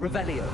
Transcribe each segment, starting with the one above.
Revelio.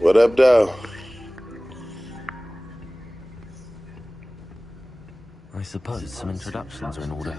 What up, though? I suppose some introductions are in order.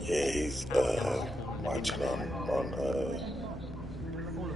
Yeah, he's watching on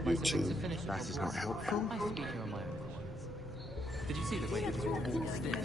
YouTube. That is not helpful. Did you see the way he was all stiff?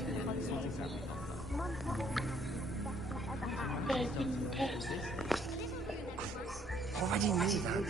Already knew that.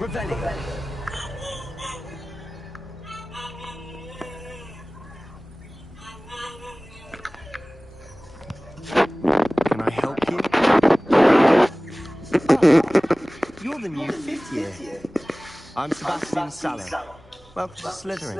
Revelio. Can I help you? You're the new fifth year. I'm Sebastian Sallow. Welcome to Slytherin.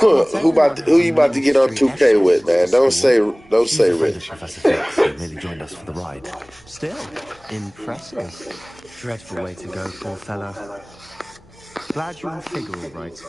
Who you about to get on 2K with, man? Don't say Rich. Professor Fix, who merely joined us for the ride. Still, impressive. Dreadful way to go, poor fellow. Glad you're in figure all right.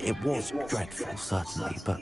It was dreadful, certainly, but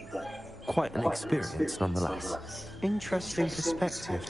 quite an experience nonetheless. Interesting perspective.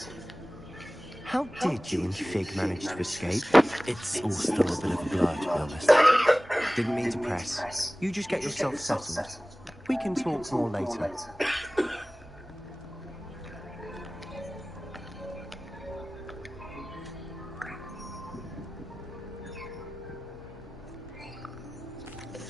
How did you and Fig manage to escape? It's all still a bit of a blur, to be honest. Didn't mean to press. You just get yourself settled. We can talk more later.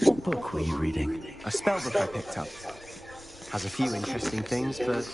What book were you reading? A spell book I picked up. Has a few interesting things, but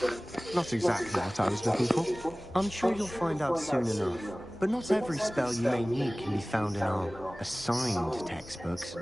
not exactly what I was looking for. I'm sure you'll find out soon enough. But not every spell you may need can be found in our assigned textbooks.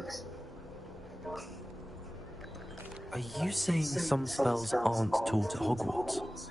Are you saying some spells aren't taught at Hogwarts?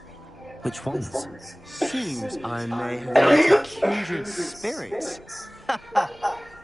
Which ones? Seems I may have met kindred spirits.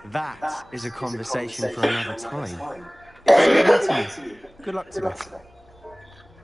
That is a conversation for another time. It's good meeting you. Good luck today.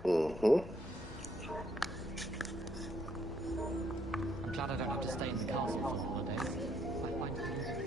Mm-hmm. I'm glad I don't have to stay in the castle for holidays. I find it easy to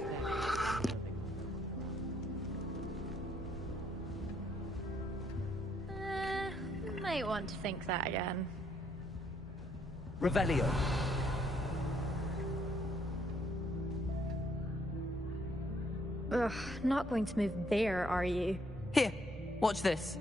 stay. Might want to think that again. Revelio. Ugh, not going to move there, are you? Here, watch this.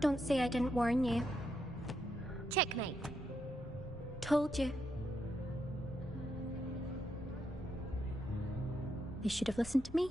Don't say I didn't warn you. Checkmate. Told you. You should have listened to me.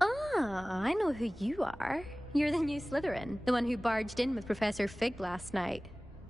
Ah, I know who you are. You're the new Slytherin, the one who barged in with Professor Fig last night.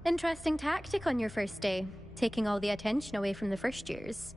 Interesting tactic on your first day, taking all the attention away from the first years.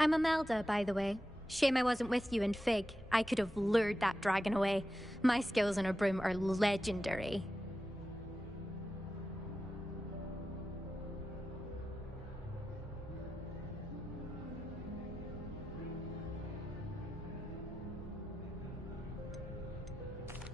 I'm Imelda, by the way. Shame I wasn't with you in Fig. I could have lured that dragon away. My skills on a broom are legendary.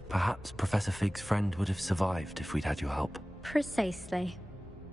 Perhaps Professor Fig's friend would have survived if we'd had your help. Precisely.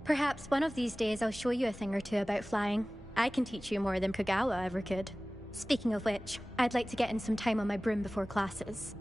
Perhaps one of these days I'll show you a thing or two about flying. I can teach you more than Kogawa ever could. Speaking of which, I'd like to get in some time on my broom before classes.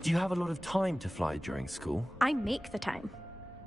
Do you have a lot of time to fly during school? I make the time.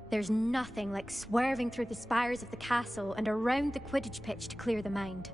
There's nothing like swerving through the spires of the castle and around the Quidditch pitch to clear the mind.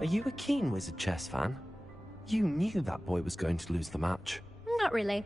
Are you a keen Wizard chess fan? You knew that boy was going to lose the match. Not really.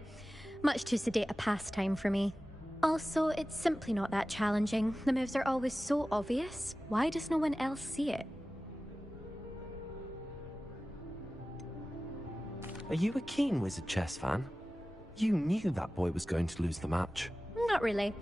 Much too sedate a pastime for me. Also, it's simply not that challenging. The moves are always so obvious. Why does no one else see it? Are you a keen Wizard chess fan? You knew that boy was going to lose the match. Not really.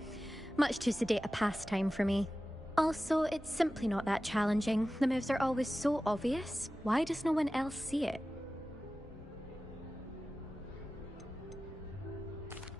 Much too sedate a pastime for me. Also, it's simply not that challenging. The moves are always so obvious. Why does no one else see it?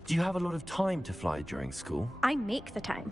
Do you have a lot of time to fly during school? I make the time.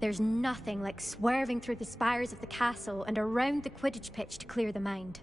There's nothing like swerving through the spires of the castle and around the Quidditch pitch to clear the mind.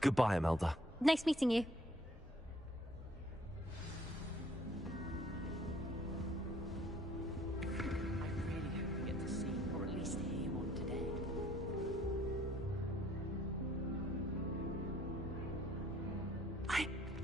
Goodbye, Imelda. Nice meeting you. I really hope we get to see, or at least hear one today.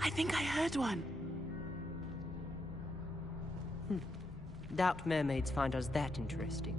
I think I heard one. Doubt mermaids find us that interesting.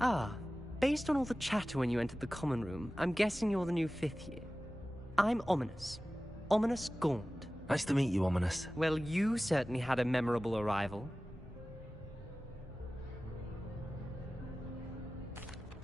Ah, based on all the chatter when you entered the common room, I'm guessing you're the new 5th year. I'm Ominous. Ominous Gaunt. Nice to meet you, Ominous. Well, you certainly had a memorable arrival.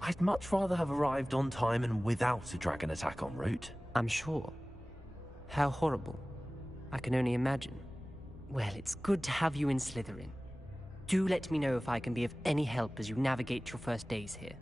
I'd much rather have arrived on time and without a dragon attack en route. I'm sure. How horrible. I can only imagine. Well, it's good to have you in Slytherin. Do let me know if I can be of any help as you navigate your first days here.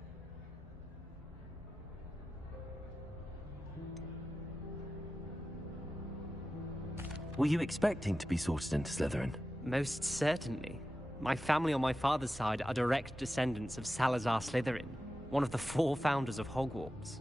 Were you expecting to be sorted into Slytherin? Most certainly. My family on my father's side are direct descendants of Salazar Slytherin, one of the 4 founders of Hogwarts.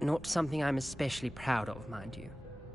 Not something I'm especially proud of, mind you.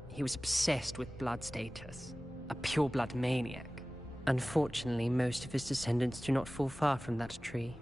He was obsessed with blood status, a pure-blood maniac. Unfortunately, most of his descendants do not fall far from that tree.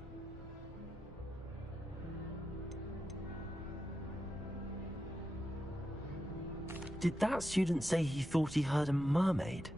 Did that student say he thought he heard a mermaid?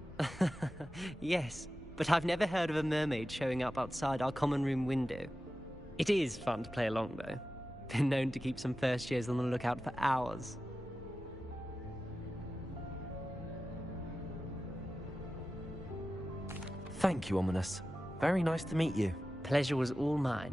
Yes, but I've never heard of a mermaid showing up outside our common room window. It is fun to play along, though. Been known to keep some first years on the lookout for hours. Thank you, Ominous. Very nice to meet you. Pleasure was all mine.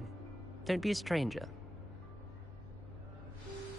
Don't be a stranger.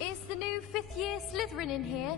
Is the new 5th year Slytherin in here?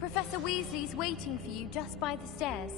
Professor Weasley's waiting for you just by the stairs.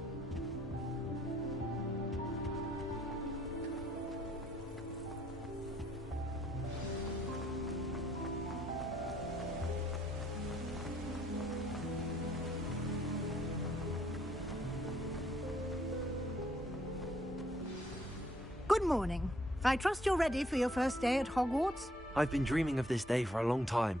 Good morning. I trust you're ready for your first day at Hogwarts? I've been dreaming of this day for a long time.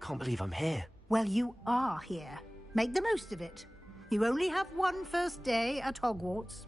Can't believe I'm here. Well, you are here. Make the most of it. You only have one first day at Hogwarts.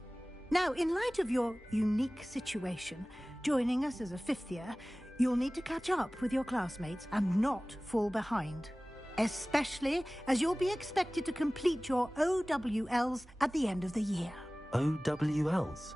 Now, in light of your unique situation, joining us as a 5th year, you'll need to catch up with your classmates and not fall behind. Especially as you'll be expected to complete your OWLs at the end of the year. OWLs?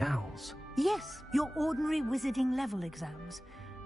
Owls? Yes, your ordinary wizarding level exams.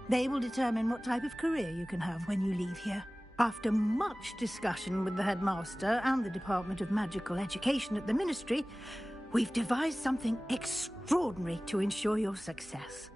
They will determine what type of career you can have when you leave here. After much discussion with the headmaster and the Department of Magical Education at the Ministry, we've devised something extraordinary to ensure your success.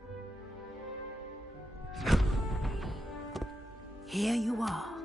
Here you are.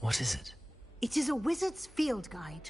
What is it? It is a wizard's field guide.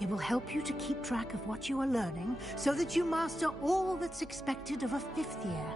It will help you to keep track of what you are learning so that you master all that's expected of a 5th year.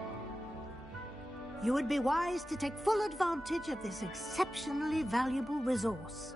You would be wise to take full advantage of this exceptionally valuable resource.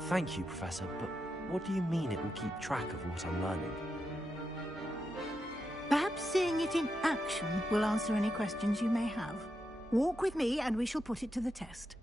Thank you, Professor, but what do you mean it will keep track of what I'm learning? Perhaps seeing it in action will answer any questions you may have. Walk with me and we shall put it to the test.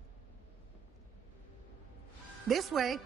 This way.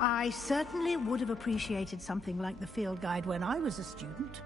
I certainly would have appreciated something like the field guide when I was a student.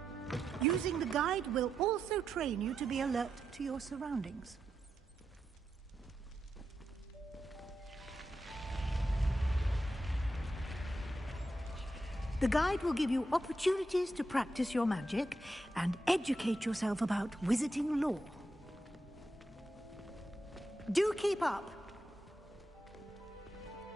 Using the guide will also train you to be alert to your surroundings. The guide will give you opportunities to practice your magic and educate yourself about wizarding lore. Do keep up!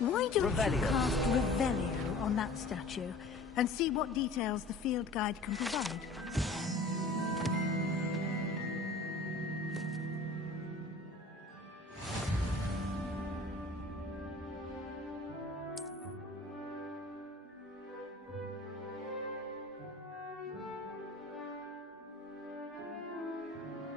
Why don't you cast Revelio on that statue and see what details the field guide can provide?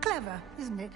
Clever, isn't it?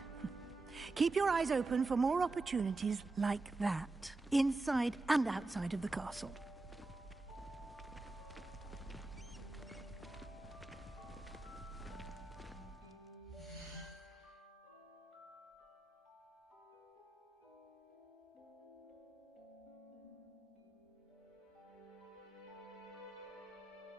Keep your eyes open for more opportunities like that, inside and outside of the castle.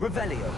Revelio.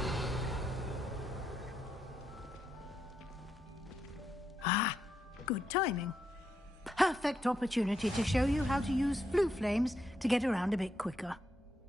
Ah, good timing. Perfect opportunity to show you how to use flue flames to get around a bit quicker.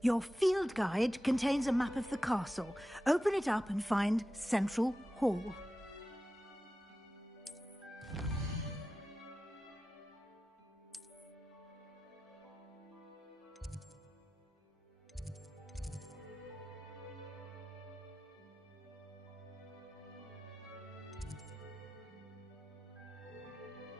Your field guide contains a map of the castle. Open it up and find Central Hall.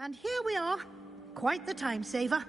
And here we are. Quite the time saver.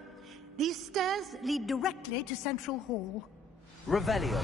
These stairs lead directly to Central Hall. Revelio.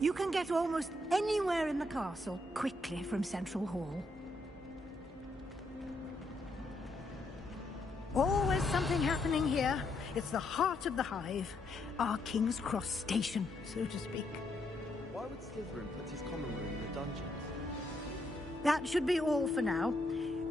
You can get almost anywhere in the castle quickly from Central Hall. Always something happening here. It's the heart of the Hive. Our King's Cross station, so to speak. Why would Slytherin put his common room in the dungeons? That should be all for now.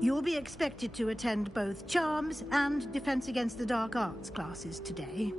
You'll be expected to attend both Charms and Defense Against the Dark Arts classes today.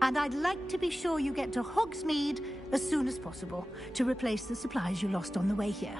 And I'd like to be sure you get to Hogsmeade as soon as possible to replace the supplies you lost on the way here.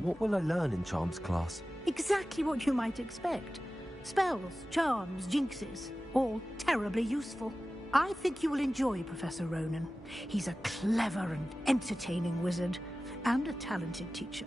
What will I learn in Charms class? Exactly what you might expect. Spells, charms, jinxes, all terribly useful. I think you will enjoy Professor Ronan. He's a clever and entertaining wizard, and a talented teacher.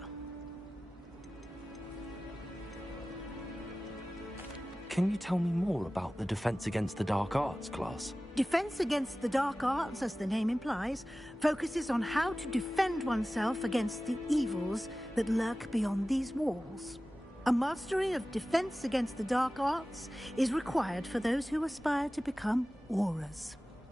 Can you tell me more about the Defense Against the Dark Arts class? Defense Against the Dark Arts, as the name implies, focuses on how to defend oneself against the evils that lurk beyond these walls. A mastery of Defense Against the Dark Arts is required for those who aspire to become Aurors.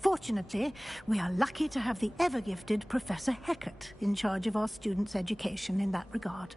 Fortunately, we are lucky to have the ever-gifted Professor Hecat in charge of our students' education in that regard.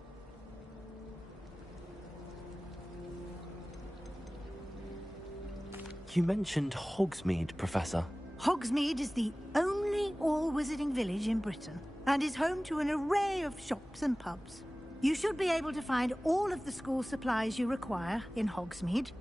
You mentioned Hogsmeade, Professor. Hogsmeade is the only all-wizarding village in Britain, and is home to an array of shops and pubs. You should be able to find all of the school supplies you require in Hogsmeade.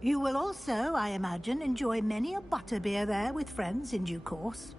You will also, I imagine, enjoy many a butterbeer there with friends in due course.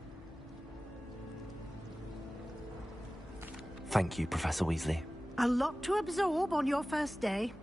Thank you, Professor Weasley. A lot to absorb on your first day,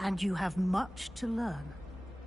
and you have much to learn.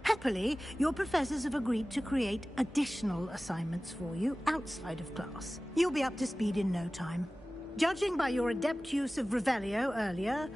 Happily, your professors have agreed to create additional assignments for you outside of class. You'll be up to speed in no time. Judging by your adept use of Revelio earlier,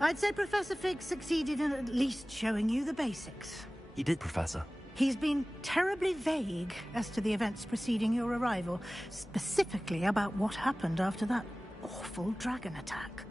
I'd say Professor Fig succeeded in at least showing you the basics. He did, Professor. He's been terribly vague as to the events preceding your arrival, specifically about what happened after that awful dragon attack.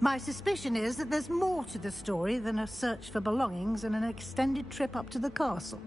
My suspicion is that there's more to the story than a search for belongings and an extended trip up to the castle.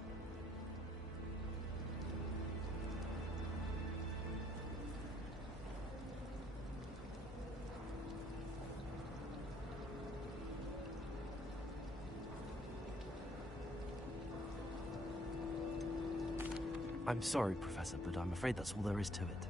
I'm sorry, Professor, but I'm afraid that's all there is to it.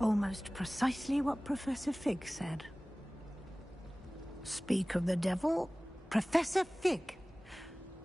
Almost precisely what Professor Fig said. Speak of the devil, Professor Fig.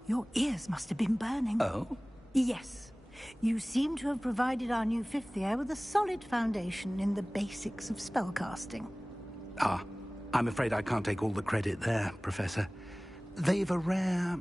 Your ears must have been burning. Oh? Yes. You seem to have provided our new fifth year with a solid foundation in the basics of spellcasting. Ah, I'm afraid I can't take all the credit there, Professor. They've a rare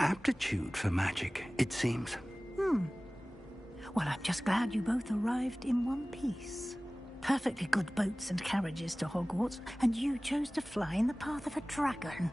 aptitude for magic, it seems. Well, I'm just glad you both arrived in one piece. Perfectly good boats and carriages to Hogwarts, and you chose to fly in the path of a dragon.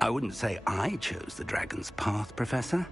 I wouldn't say I chose the dragon's path, Professor.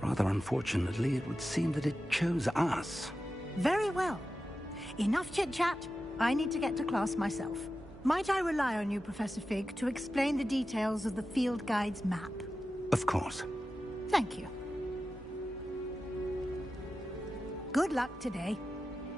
Rather unfortunately, it would seem that it chose us. Very well. Enough chit-chat. I need to get to class myself. Might I rely on you, Professor Fig, to explain the details of the field guide's map? Of course. Thank you. Good luck today.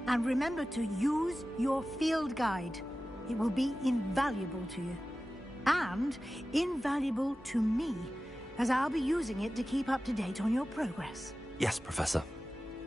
And remember to use your field guide. It will be invaluable to you. And invaluable to me, as I'll be using it to keep up to date on your progress. Yes, Professor.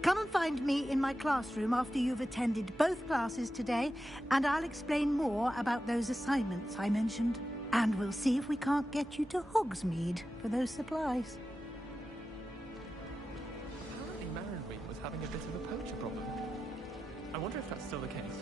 Come and find me in my classroom after you've attended both classes today, and I'll explain more about those assignments I mentioned. And we'll see if we can't get you to Hogsmeade for those supplies. Apparently Marronweed was having a bit of a poacher problem. I wonder if that's still the case.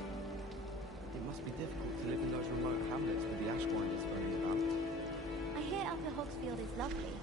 It must be difficult to live in those remote hamlets with the Ashwinders roaming about. I hear Upper Hogsfield is lovely.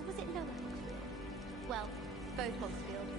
Or was it Lower Hogsfield? Well, both Hogsfields.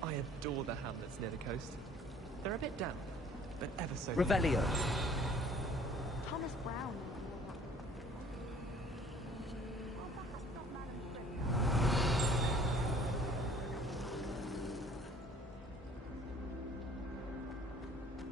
I adore the hamlets near the coast. They're a bit damp, but ever so... Revelio. Thomas Brown.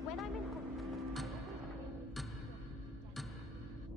When I'm in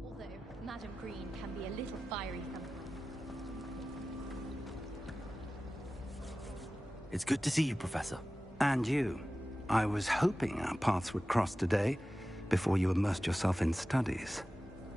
although Madam Green can be a little fiery sometimes. It's good to see you, Professor. And you. I was hoping our paths would cross today, before you immersed yourself in studies.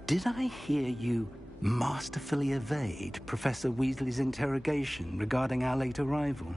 Did I hear you masterfully evade Professor Weasley's interrogation regarding our late arrival?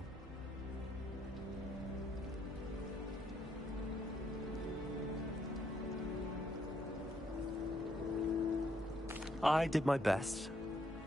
I did my best,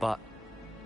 but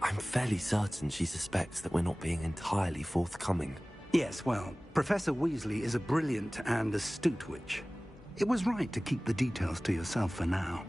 I'm fairly certain she suspects that we're not being entirely forthcoming. Yes, well, Professor Weasley is a brilliant and astute witch. It was right to keep the details to yourself for now.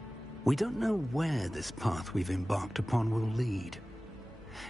We don't know where this path we've embarked upon will lead.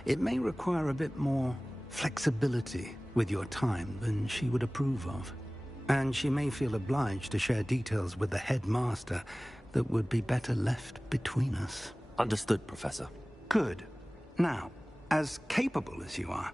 It may require a bit more flexibility with your time than she would approve of. And she may feel obliged to share details with the headmaster that would be better left between us. Understood, Professor. Good. Now, as capable as you are,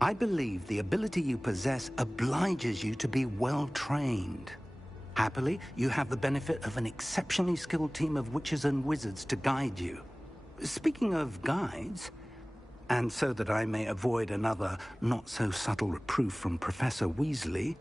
I believe the ability you possess obliges you to be well-trained. Happily, you have the benefit of an exceptionally skilled team of witches and wizards to guide you. Speaking of guides, and so that I may avoid another not-so-subtle reproof from Professor Weasley,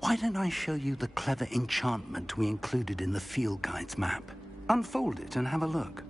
why don't I show you the clever enchantment we included in the field guide's map? Unfold it and have a look.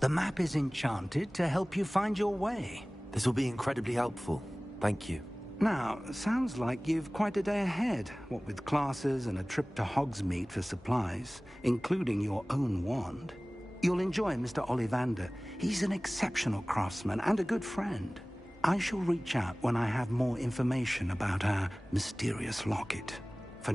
The map is enchanted to help you find your way. This will be incredibly helpful. Thank you. Now, sounds like you've quite a day ahead, what with classes and a trip to Hogsmeade for supplies, including your own wand. You'll enjoy Mr. Ollivander. He's an exceptional craftsman and a good friend. I shall reach out when I have more information about our mysterious locket. For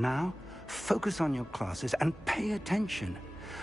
now, focus on your classes and pay attention.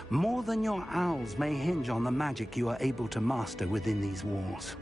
More than your owls may hinge on the magic you are able to master within these walls.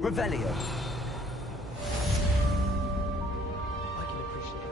Revelio. I can appreciate it.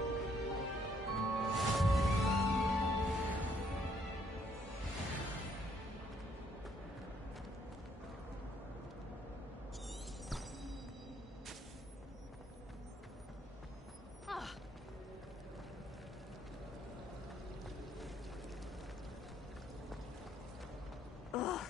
Ugh.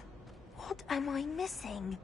What am I missing?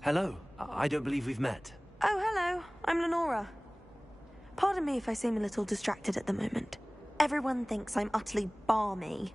Hello. I don't believe we've met. Oh, hello. I'm Lenora. Pardon me if I seem a little distracted at the moment. Everyone thinks I'm utterly balmy.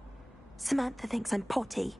Samantha thinks I'm potty.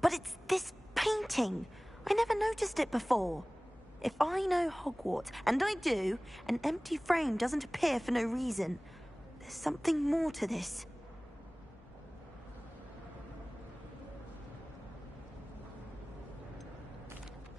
But it's this painting. I never noticed it before. If I know Hogwarts, and I do, an empty frame doesn't appear for no reason. There's something more to this.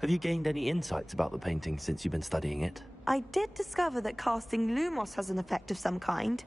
Have you gained any insights about the painting since you've been studying it? I did discover that casting Lumos has an effect of some kind.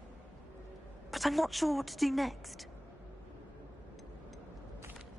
But I'm not sure what to do next.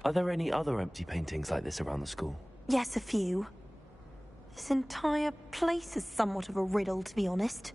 Are there any other empty paintings like this around the school? Yes, a few. This entire place is somewhat of a riddle, to be honest.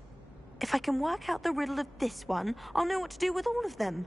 If I can work out the riddle of this one, I'll know what to do with all of them.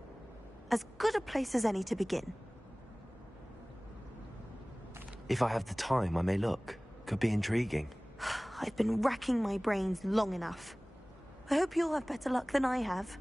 As good a place as any to begin. If I have the time, I may look. Could be intriguing. I've been racking my brains long enough. I hope you'll have better luck than I have.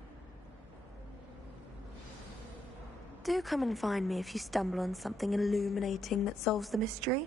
Do come and find me if you stumble on something illuminating that solves the mystery.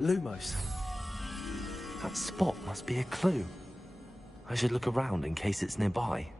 Lumos. That spot must be a clue. I should look around in case it's nearby.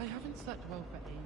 I haven't slept well for ages.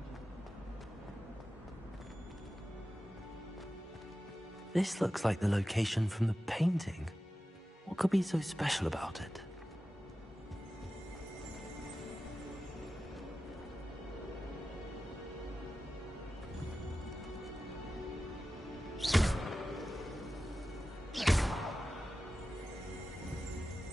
This looks like the location from the painting. What could be so special about it?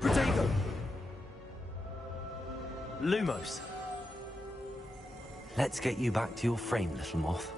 Protego! Lumos. Let's get you back to your frame, little moth.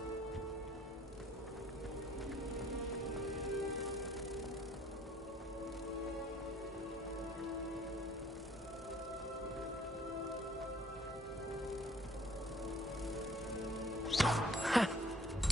Ha!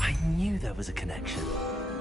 I knew there was a connection.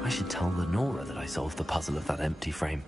I should tell Lenora that I solved the puzzle of that empty frame.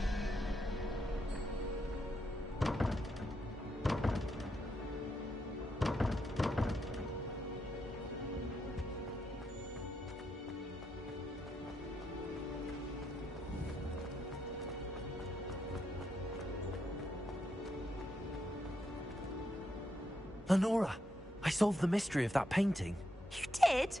Lenora, I solved the mystery of that painting. You did?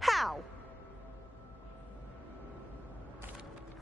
How?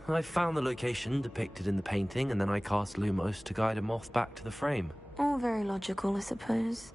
I found the location depicted in the painting, and then I cast Lumos to guide a moth back to the frame. All very logical, I suppose.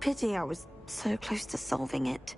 Pity I was so close to solving it.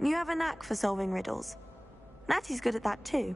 You have a knack for solving riddles. Natty's good at that too.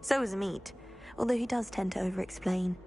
So is Amit, although he does tend to over-explain.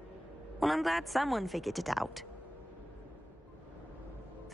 Well, I'm glad someone figured it out.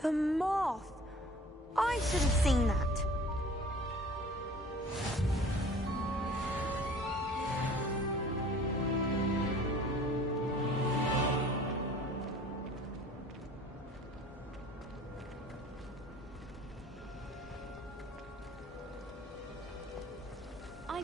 The moth! I should have seen that.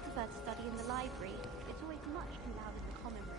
prefer to study in the library. It's always much too loud in the common room.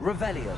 Revelio.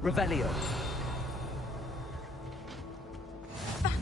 Revelio.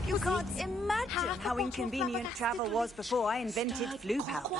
You can't imagine how inconvenient travel was before I invented flu powder.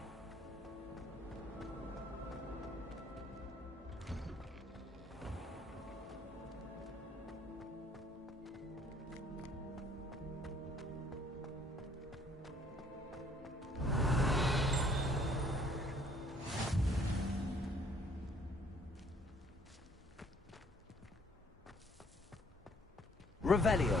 Revelio.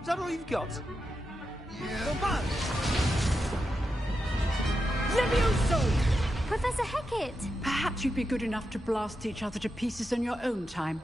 Is that all you've got? Yeah. Levioso! Professor Hecat! Perhaps you'd be good enough to blast each other to pieces in your own time.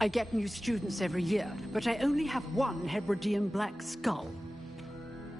I get new students every year, but I only have one Hebridean black skull.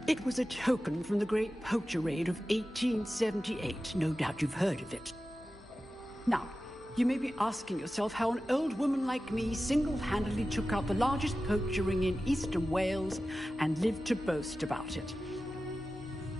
It was a token from the Great Poacher Raid of 1878. No doubt you've heard of it. Now, you may be asking yourself how an old woman like me single-handedly took out the largest poacher ring in eastern Wales and lived to boast about it.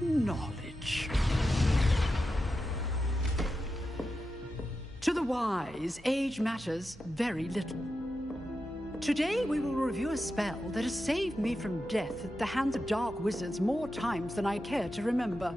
Knowledge. To the wise, age matters very little. Today we will review a spell that has saved me from death at the hands of dark wizards more times than I care to remember.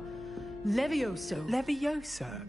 Levioso. Levioso?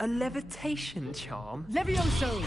A levitation charm? Levioso!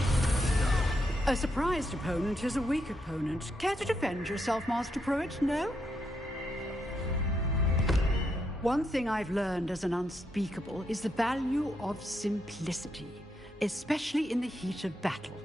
A surprised opponent is a weak opponent. Care to defend yourself, Master Pruitt? No? One thing I've learned as an unspeakable is the value of simplicity, especially in the heat of battle.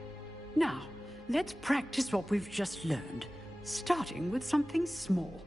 Now, let's practice what we've just learned, starting with something small.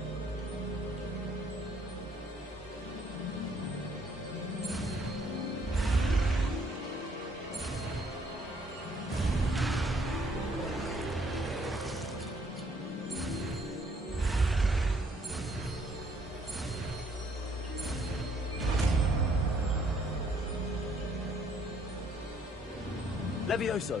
Levioso.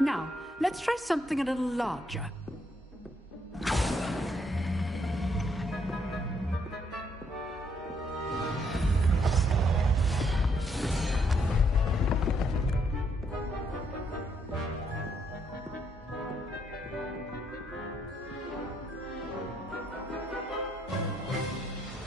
Now, let's try something a little larger.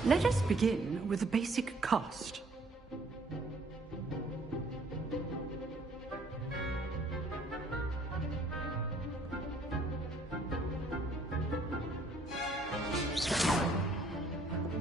Let us begin with the basic cast.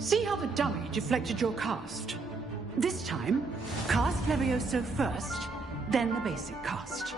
See how the dummy deflected your cast? This time, cast Levioso first, then the basic cast.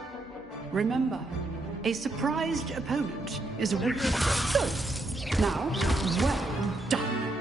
Remember, a surprised opponent is a weak. Good. Now, well done.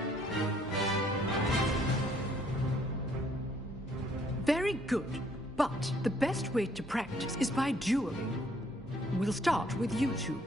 Very good, but the best way to practice is by dueling. We'll start with you two.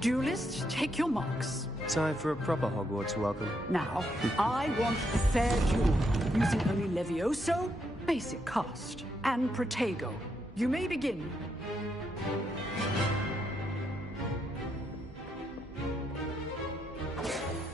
Duelists, take your marks. Time for a proper Hogwarts welcome. Now, I want a fair duel, using only Levioso, basic cast, and Protego. You may begin.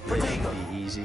Protego. Be easy.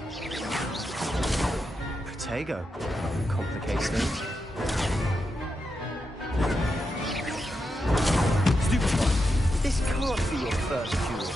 Protego. Complicates things. Stupid. This can't be your first duel.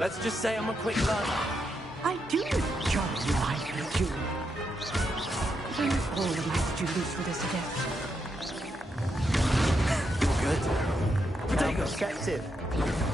Let's just say I'm a quick learner. I do enjoy lively duel. Don't all of my students with this adept. You're good. Protego. Effective.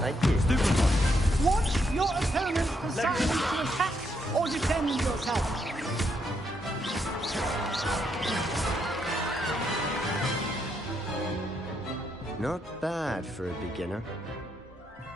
Thank you. Stupid. Want your opponent assigned to attack or defend yourself? Not bad for a beginner.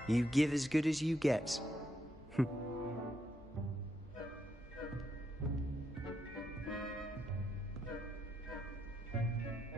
You give as good as you get.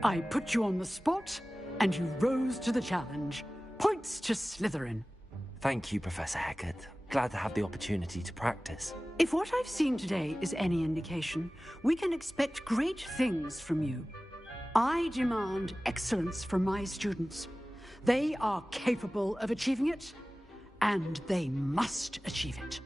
I put you on the spot, and you rose to the challenge. Points to Slytherin. Thank you, Professor Hagrid. Glad to have the opportunity to practice. If what I've seen today is any indication, we can expect great things from you. I demand excellence from my students. They are capable of achieving it, and they must achieve it.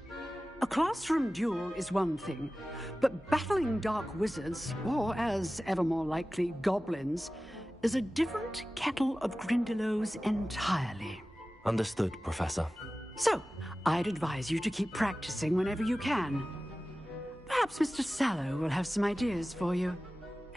A classroom duel is one thing, but battling dark wizards, or as ever more likely, goblins, is a different kettle of Grindylows entirely. Understood, Professor. So, I'd advise you to keep practicing whenever you can. Perhaps Mr. Sallow will have some ideas for you.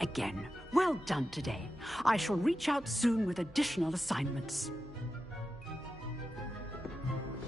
Again, well done today. I shall reach out soon with additional assignments.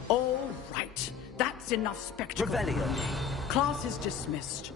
All right, that's enough spectacle. Revelio. Class is dismissed.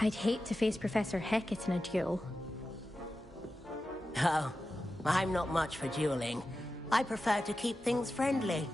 I'd hate to face Professor Hecat in a duel. Oh, I'm not much for dueling. I prefer to keep things friendly.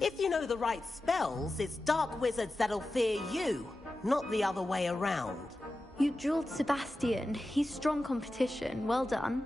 If you know the right spells, it's dark wizards that'll fear you, not the other way around. You dueled Sebastian. He's strong competition. Well done.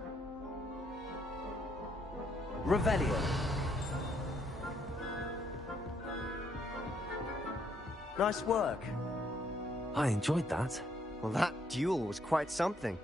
Revelio. Nice work. I enjoyed that. Well, that duel was quite something.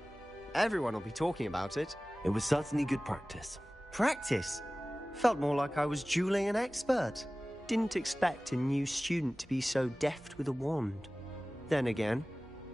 Everyone will be talking about it. It was certainly good practice. Practice? Felt more like I was dueling an expert. Didn't expect a new student to be so deft with a wand. Then again,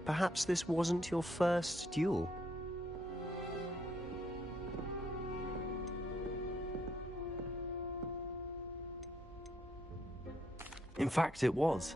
perhaps this wasn't your first duel. In fact, it was.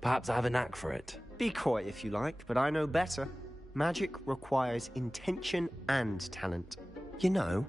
Perhaps I have a knack for it. Be coy if you like, but I know better. Magic requires intention and talent. You know,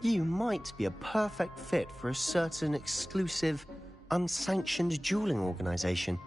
you might be a perfect fit for a certain exclusive, unsanctioned dueling organization.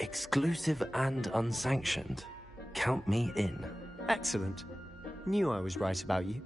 Exclusive and unsanctioned. Count me in. Excellent. Knew I was right about you.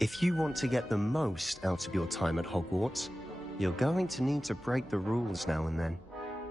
If you want to get the most out of your time at Hogwarts, you're going to need to break the rules now and then.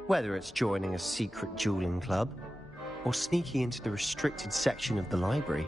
Whether it's joining a secret dueling club, or sneaking into the restricted section of the library,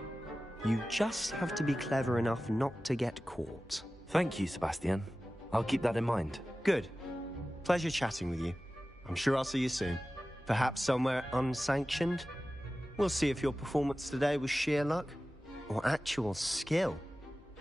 you just have to be clever enough not to get caught. Thank you, Sebastian. I'll keep that in mind. Good. Pleasure chatting with you. I'm sure I'll see you soon. Perhaps somewhere unsanctioned? We'll see if your performance today was sheer luck, or actual skill.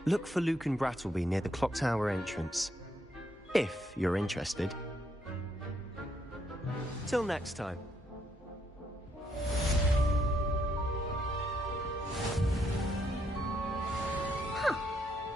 Look for Luke and Brattleby near the clock tower entrance. If you're interested. Till next time.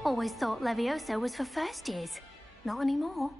Always thought Levioso was for first years. Not anymore.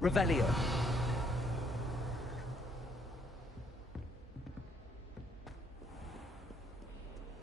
Revelio.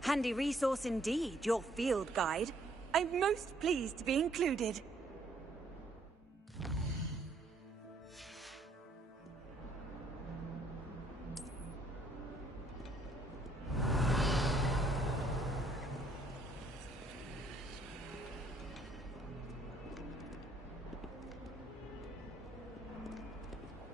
Handy resource indeed, your field guide. I'm most pleased to be included.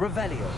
Revelio.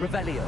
Revelio.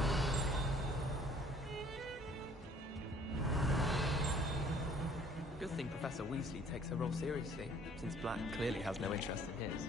Good thing Professor Weasley takes her role seriously, since Black clearly has no interest in his.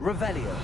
Revelio.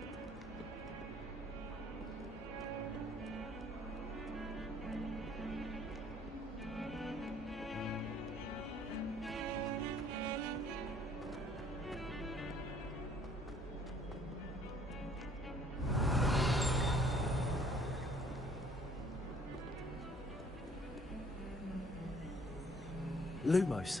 Lumos.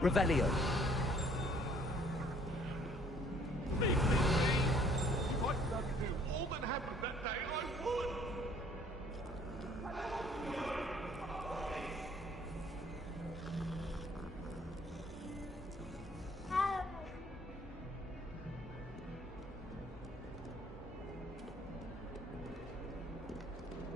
Revelio.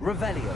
Revelio.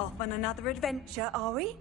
Off on another adventure, are we?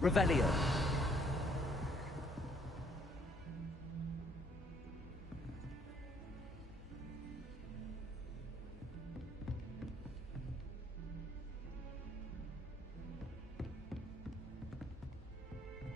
Revelio.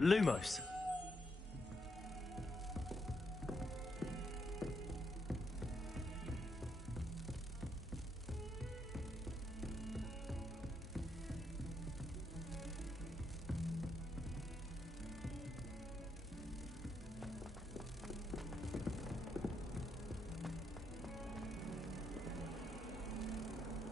Lumos.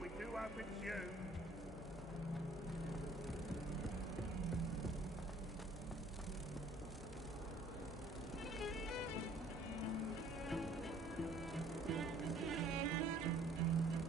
We do hope it's you.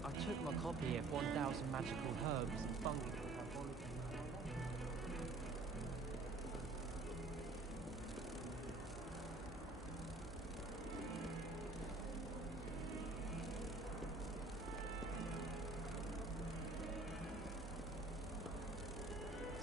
I took my copy of 1,000 Magical Herbs and Fungi.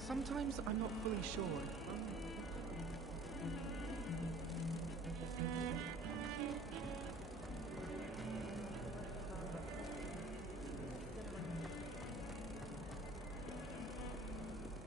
Sometimes I'm not fully sure.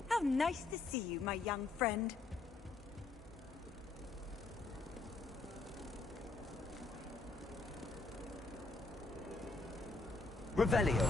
How nice to see you, my young friend. Revelio.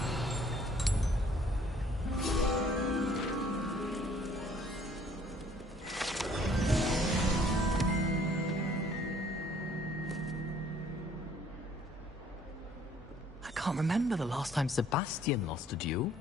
I can't remember the last time Sebastian lost a duel.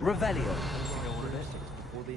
Revelio.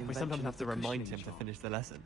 We sometimes have to remind him to finish the lesson.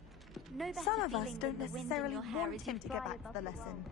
No, some of us don't necessarily want him to get back to the lesson.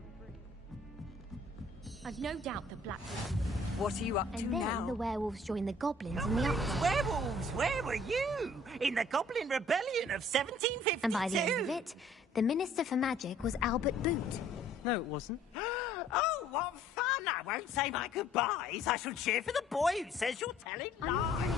I've no doubt the Black. What are you up to And then now? the werewolves joined the goblins in the uprising. Werewolves, where were you? In the Goblin Rebellion of 1752? And by the end of it, the Minister for Magic was Albert Boot. No, it wasn't. Oh, what fun! I won't say my goodbyes. I shall cheer for the boy who says you're telling lies.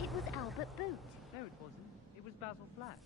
It was Albert Boot. No, it wasn't. It was Basil Flat.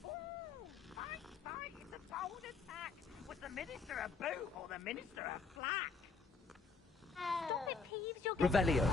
Fight, fight! It's a bold attack! Was the Minister a boot or the Minister a flack? Stop it, Peeves, you're Revelio.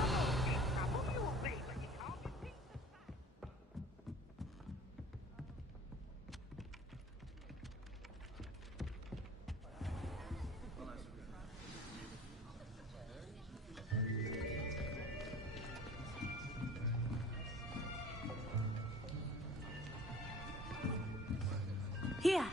Here.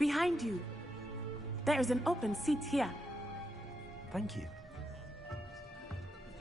Behind you. There is an open seat here. Thank you.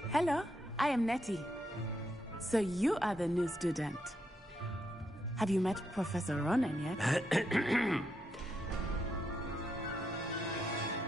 Hello, I am Nettie. So you are the new student. Have you met Professor Ronan yet?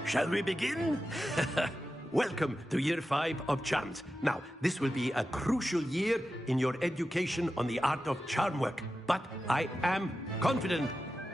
Shall we begin? Welcome to Year 5 of Charms. Now, this will be a crucial year in your education on the art of charm work. But I am confident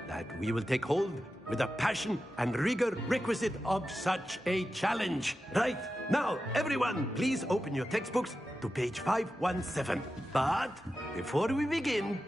that we will take hold with the passion and rigor requisite of such a challenge. Right, now, everyone, please open your textbooks to page 517. But before we begin,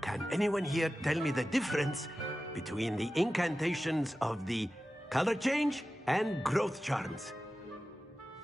can anyone here tell me the difference between the incantations of the color change and growth charms?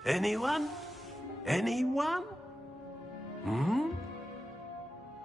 Anyone? Anyone?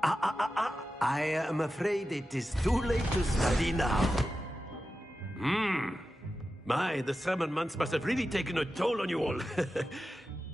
I am afraid it is too late to study now. My, the summer months must have really taken a toll on you all.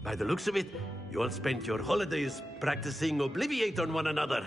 By the looks of it, you all spent your holidays practicing Obliviate on one another.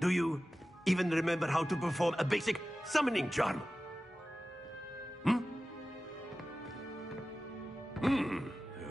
Do you even remember how to perform a basic summoning charm?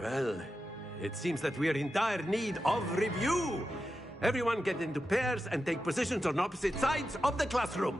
Well, it seems that we are in dire need of review. Everyone get into pairs and take positions on opposite sides of the classroom.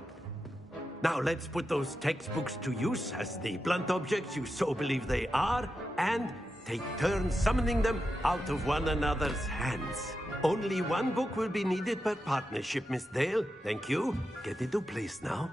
Now let's put those textbooks to use as the blunt objects you so believe they are, and take turns summoning them out of one another's hands. Only one book will be needed per partnership, Miss Dale. Thank you. Get into place now.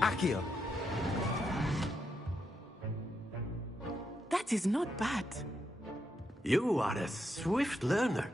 Accio. That is not bad. You are a swift learner.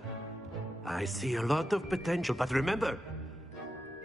I see a lot of potential, but remember,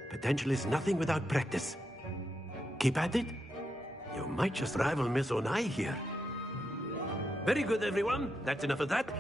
potential is nothing without practice. Keep at it. You might just rival Miss Onai here. Very good, everyone. That's enough of that.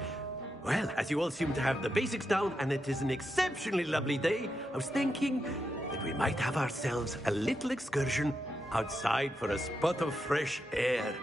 Well, as you all seem to have the basics down, and it is an exceptionally lovely day, I was thinking that we might have ourselves a little excursion outside for a spot of fresh air.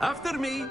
After me.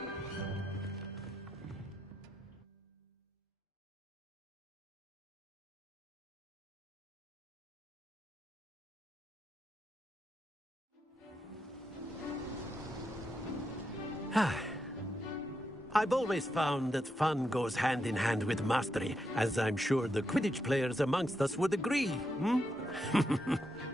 I've always found that fun goes hand in hand with mastery, as I'm sure the Quidditch players amongst us would agree.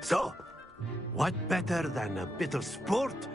So, what better than a bit of sport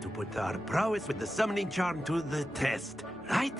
to put our prowess with the summoning charm to the test, right?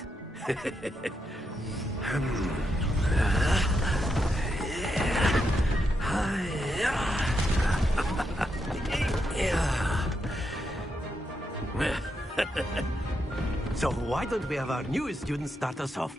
So why don't we have our newest student start us off?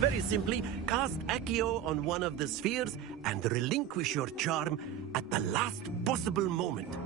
Very simply, cast Accio on one of the spheres and relinquish your charm at the last possible moment.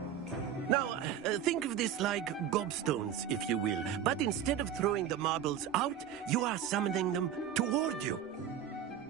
Now, think of this like gobstones, if you will. But instead of throwing the marbles out, you are summoning them toward you.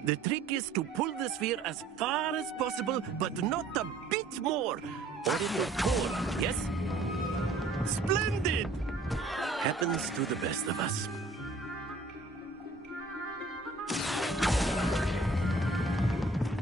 The trick is to pull the sphere as far as possible, but not a bit more. Or in your core, yes? Splendid! Happens to the best of us.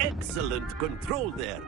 Excellent control there.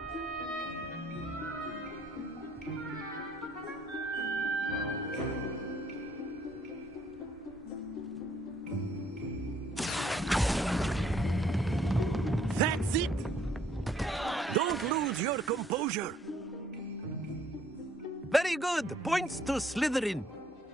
That's it! Don't lose your composure. Very good. Points to Slytherin.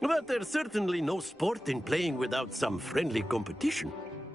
But there's certainly no sport in playing without some friendly competition.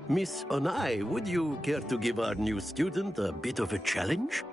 Miss Onai, would you care to give our new student a bit of a challenge?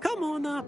Come on up.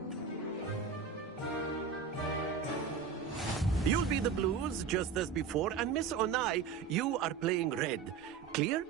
You'll be the blues, just as before, and Miss Onai, you are playing red. Clear?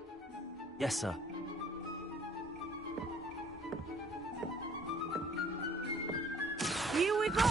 Yes, sir. Here we go!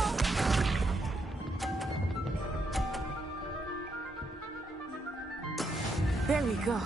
There we go.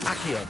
Accio.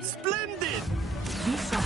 Splendid! Visa.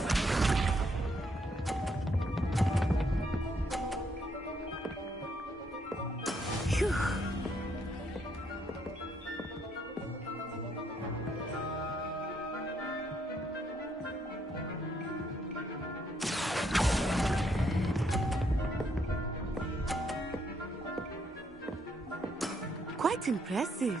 Quite impressive.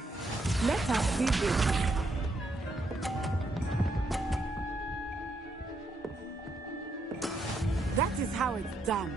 Let us see this. That is how it's done.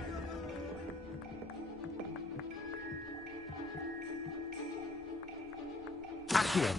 Accio.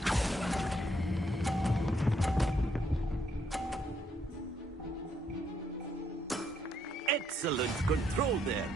Excellent control there.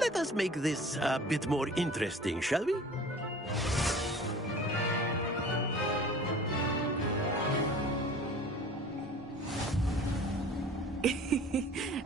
Let us make this a bit more interesting, shall we?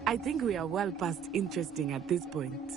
I think we are well past interesting at this point.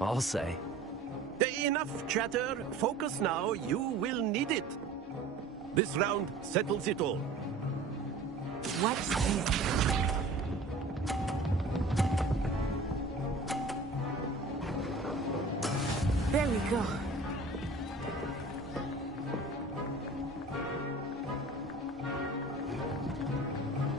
I'll say. Enough chatter. Focus now. You will need it. This round settles it all. What's this? There we go.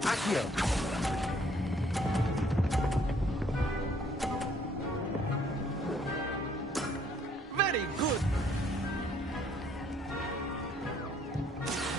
Accio. Very good.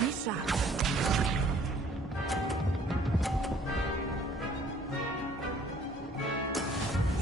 Lisa.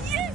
Yes!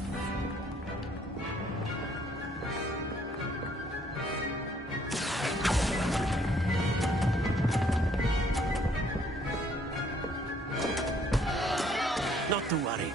Not to worry.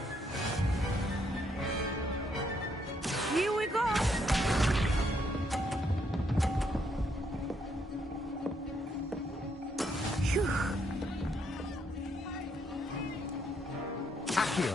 Here we go. Phew. Accio.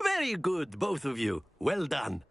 Very good, both of you. Well done.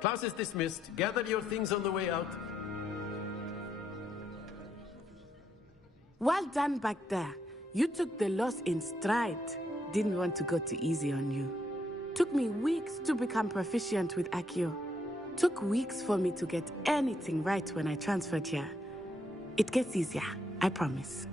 Class is dismissed. Gather your things on the way out. Well done back there. You took the loss in stride. Didn't want to go too easy on you. Took me weeks to become proficient with Accio. Took weeks for me to get anything right when I transferred here. It gets easier, I promise.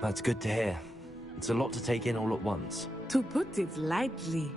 That's good to hear. It's a lot to take in all at once. To put it lightly,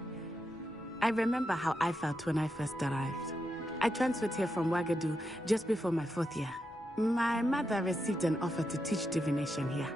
I remember how I felt when I first arrived. I transferred here from Wagadu just before my 4th year. My mother received an offer to teach divination here.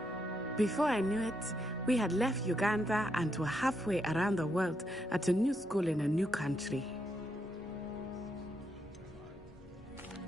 Before I knew it, we had left Uganda and were halfway around the world at a new school in a new country.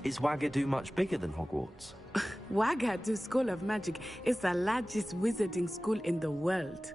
Is Wagadu much bigger than Hogwarts? Wagadu School of Magic is the largest wizarding school in the world.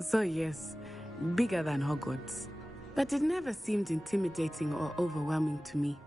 So yes, bigger than Hogwarts. But it never seemed intimidating or overwhelming to me.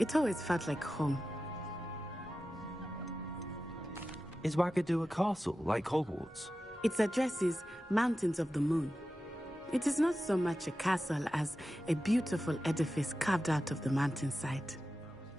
It always felt like home. Is Wagadu a castle, like Hogwarts? Its address is Mountains of the Moon. It is not so much a castle as a beautiful edifice carved out of the mountainside.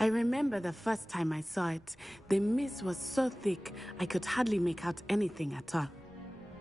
I remember the first time I saw it, the mist was so thick I could hardly make out anything at all.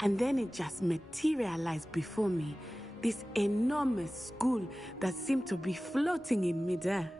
And then it just materialized before me, this enormous school that seemed to be floating in midair.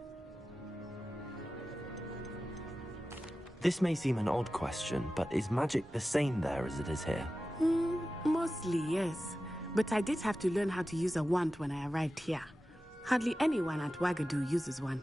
This may seem an odd question, but is magic the same there as it is here? Mostly, yes. But I did have to learn how to use a wand when I arrived here. Hardly anyone at Wagadu uses one.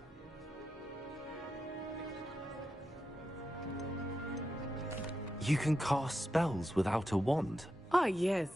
You can cast spells without a wand? Oh, yes.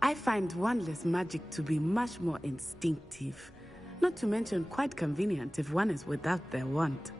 I find wandless magic to be much more instinctive. Not to mention quite convenient if one is without their wand.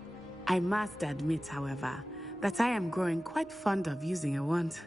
I must admit, however, that I am growing quite fond of using a wand.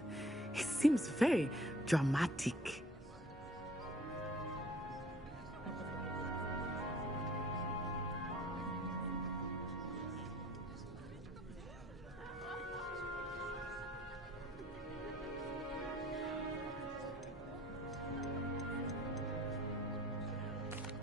It seems very dramatic.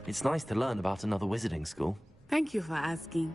It's nice to learn about another wizarding school. Thank you for asking.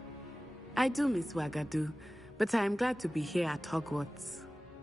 I do miss Wagadu, but I am glad to be here at Hogwarts.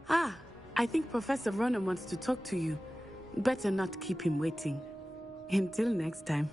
Ah, I think Professor Ronan wants to talk to you. Better not keep him waiting. Until next time.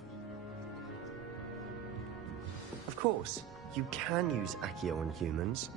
Of course, you can use Accio on humans.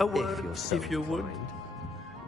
A word, if you're so if you would. inclined.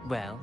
Well,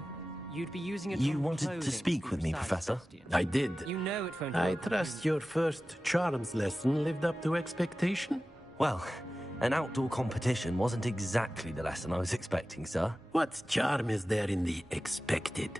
you'd be using it You on wanted to clothing speak with me, besides Professor? Sebastian. I did. You know it won't I work. trust your first charms lesson lived up to expectation? Well, an outdoor competition wasn't exactly the lesson I was expecting, sir. What charm is there in the expected?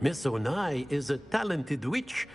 Miss Onai is a talented witch.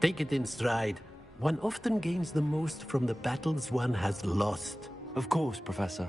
Take it in stride. One often gains the most from the battles one has lost. Of course, Professor.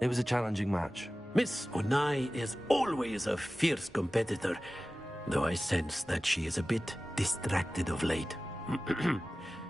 It was a challenging match. Miss Onai is always a fierce competitor, though I sense that she is a bit distracted of late.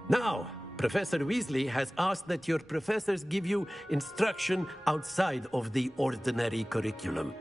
Now, Professor Weasley has asked that your professors give you instruction outside of the ordinary curriculum.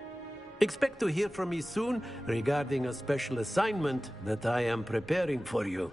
Expect to hear from me soon regarding a special assignment that I am preparing for you.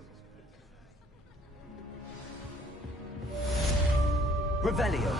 Revelio.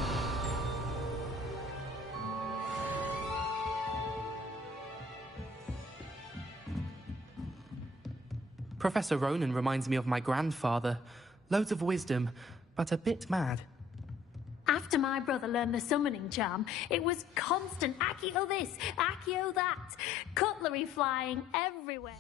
Professor Ronan reminds me of my grandfather. Loads of wisdom, but a bit mad. After my brother learned the summoning charm, it was constant Accio this, Accio that, cutlery flying everywhere.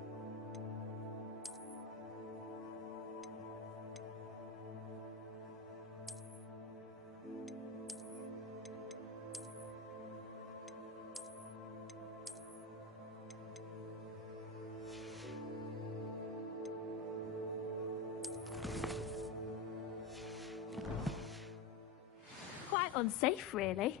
unsafe, really.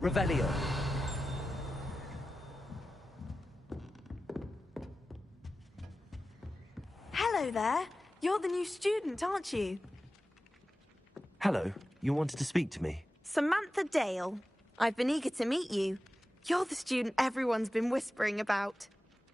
Revelio. Hello there. You're the new student, aren't you? Hello. You wanted to speak to me? Samantha Dale. I've been eager to meet you. You're the student everyone's been whispering about.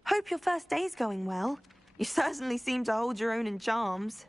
Hope your first day's going well. You certainly seem to hold your own in charms.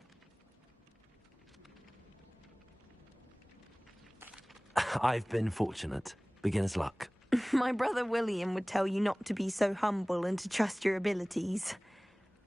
I've been fortunate. Beginner's luck. My brother William would tell you not to be so humble and to trust your abilities.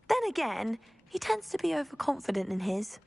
Then again, he tends to be overconfident in his.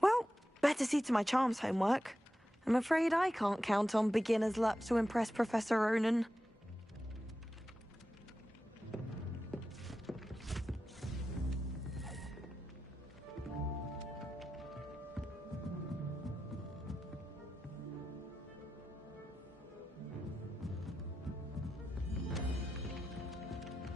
Well, better see to my charms homework. I'm afraid I can't count on beginner's luck to impress Professor Ronan.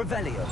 Revelio.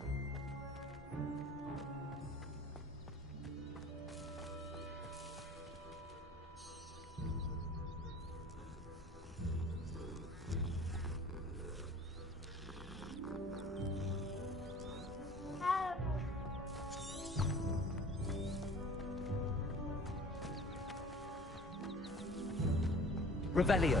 Revelio.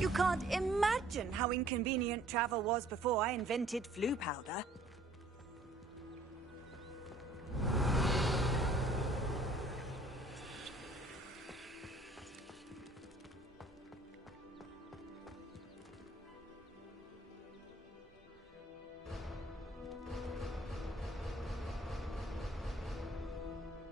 You can't imagine how inconvenient travel was before I invented flu powder.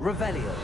Revelio.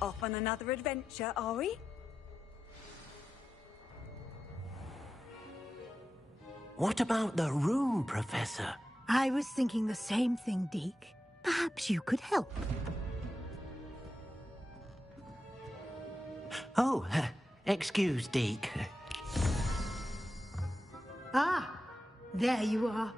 Off on another adventure, are we? What about the room, Professor? I was thinking the same thing, Deke. Perhaps you could help. Oh, excuse, Deke. Ah, there you are.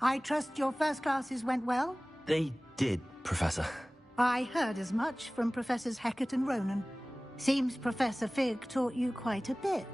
I trust your first classes went well? They did, Professor. I heard as much from Professors Hecat and Ronan. Seems Professor Fig taught you quite a bit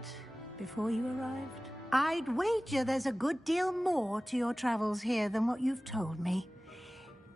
before you arrived. I'd wager there's a good deal more to your travels here than what you've told me.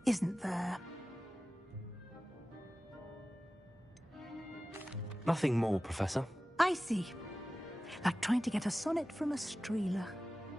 Isn't there? Nothing more, Professor. I see. Like trying to get a sonnet from a streeler.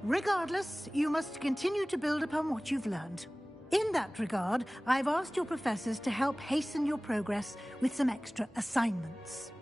Regardless, you must continue to build upon what you've learned. In that regard, I've asked your professors to help hasten your progress with some extra assignments.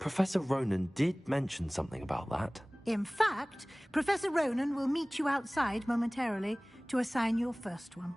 Professor Ronan did mention something about that. In fact, Professor Ronan will meet you outside momentarily to assign your first one.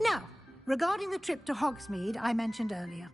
Now, regarding the trip to Hogsmeade I mentioned earlier,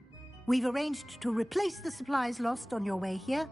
we've arranged to replace the supplies lost on your way here,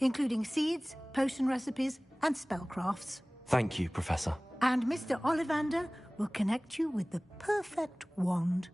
including seeds, potion recipes, and spellcrafts. Thank you, Professor. And Mr. Ollivander will connect you with the perfect wand.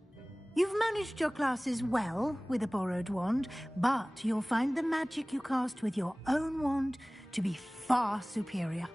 You've managed your classes well with a borrowed wand, but you'll find the magic you cast with your own wand to be far superior.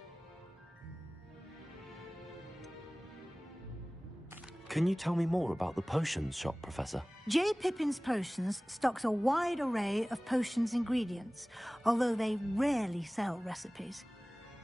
Can you tell me more about the potions shop, Professor? J. Pippin's Potions stocks a wide array of potions ingredients, although they rarely sell recipes.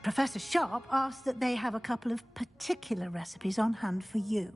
Professor Sharp asked that they have a couple of particular recipes on hand for you.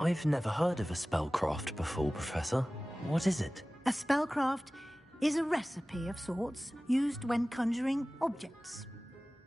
I've never heard of a spellcraft before, Professor. What is it? A spellcraft is a recipe of sorts used when conjuring objects.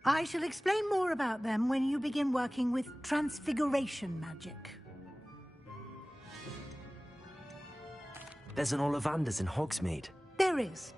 I shall explain more about them when you begin working with transfiguration magic. There's an Ollivander's in Hogsmeade. There is.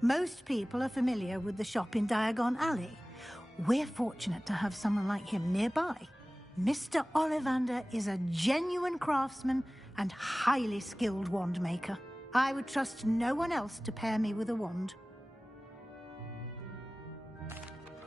Most people are familiar with the shop in Diagon Alley. We're fortunate to have someone like him nearby. Mr. Ollivander is a genuine craftsman and highly skilled wand maker. I would trust no one else to pair me with a wand.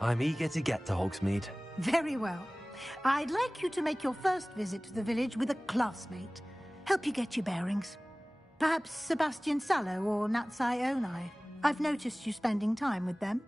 I'm eager to get to Hogsmeade. Very well. I'd like you to make your first visit to the village with a classmate. Help you get your bearings. Perhaps Sebastian Sallow or Natsai Onai. I've noticed you spending time with them.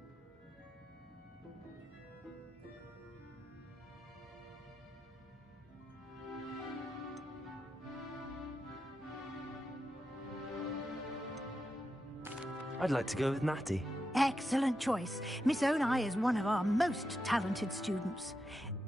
I'd like to go with Natty. Excellent choice. Miss Onai is one of our most talented students.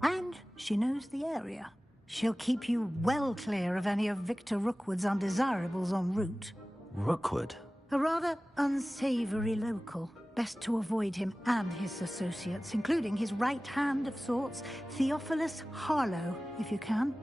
And she knows the area. She'll keep you well clear of any of Victor Rookwood's undesirables en route. Rookwood? A rather unsavory local. Best to avoid him and his associates, including his right hand of sorts, Theophilus Harlow, if you can.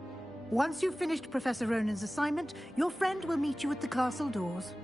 Once you've finished Professor Ronan's assignment, your friend will meet you at the castle doors.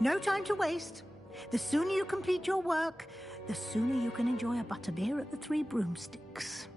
No time to waste. The sooner you complete your work, the sooner you can enjoy a butterbeer at the Three Broomsticks.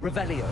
Revelio.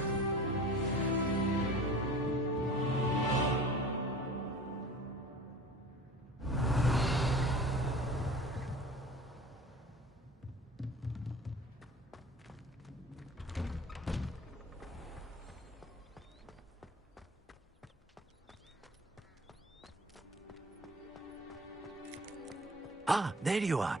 Ah, there you are.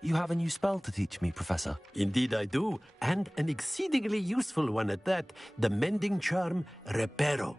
You have a new spell to teach me, Professor. Indeed I do, and an exceedingly useful one at that. The mending charm, Reparo.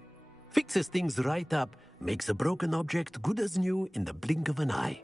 Fixes things right up, makes a broken object good as new in the blink of an eye.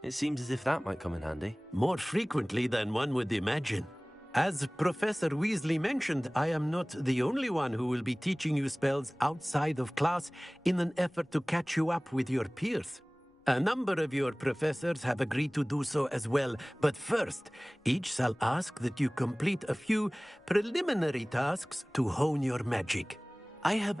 It seems as if that might come in handy. More frequently than one would imagine. As Professor Weasley mentioned, I am not the only one who will be teaching you spells outside of class in an effort to catch you up with your peers. A number of your professors have agreed to do so as well, but first, each shall ask that you complete a few preliminary tasks to hone your magic. I have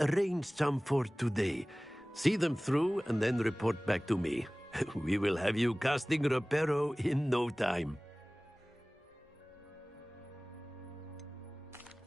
arranged some for today. See them through and then report back to me. We will have you casting Reparo in no time.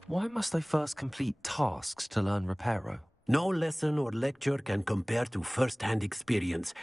Why must I first complete tasks to learn Reparo? No lesson or lecture can compare to first-hand experience,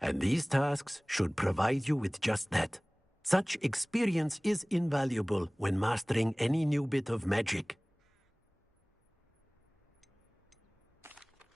and these tasks should provide you with just that. Such experience is invaluable when mastering any new bit of magic.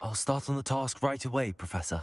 I'll start on the task right away, Professor.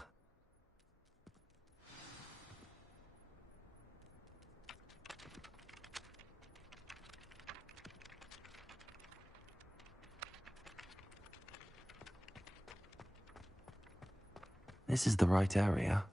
This is the right area.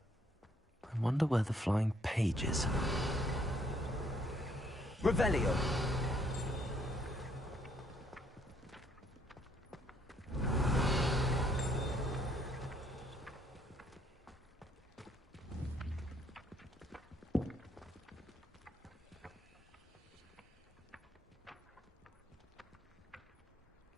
I wonder where the flying page is. Revelio.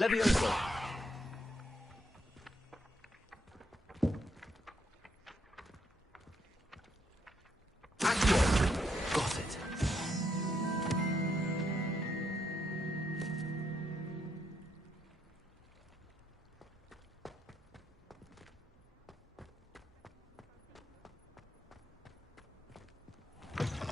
Levioso. Accio. Got it.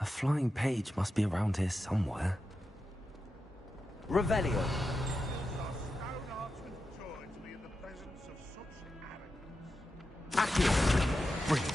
A flying page must be around here somewhere. Revelio. Accio. Brilliant.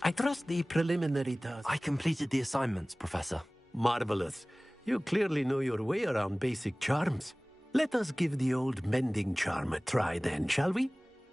I trust the preliminary task. I completed the assignments, Professor. Marvelous. You clearly know your way around basic charms. Let us give the old mending charm a try then, shall we?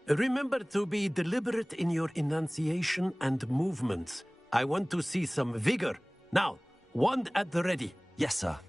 Remember to be deliberate in your enunciation and movements. I want to see some vigor. Now, wand at the ready. Yes, sir.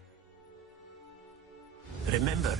Remember,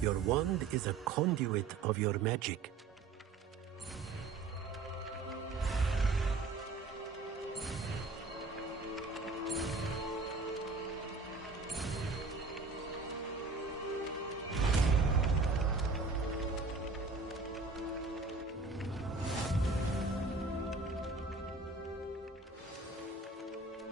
your wand is a conduit of your magic.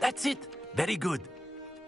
That's it. Very good.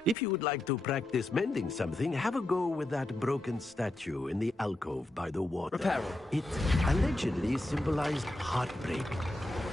If you would like to practice mending something, have a go with that broken statue in the alcove by the water. Reparo. It allegedly symbolized heartbreak.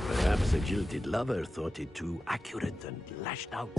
Perhaps a jilted lover thought it too accurate and lashed out.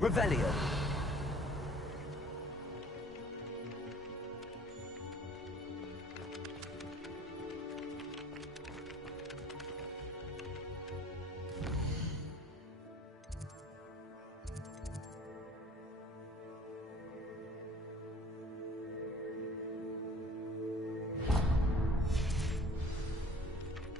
Revelio.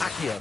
Accio.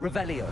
Revelio.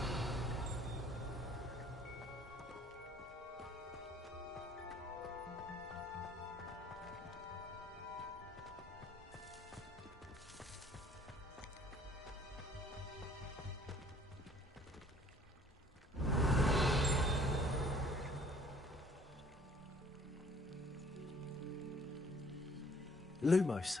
Lumos.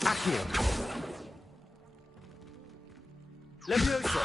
Accio. Levioso.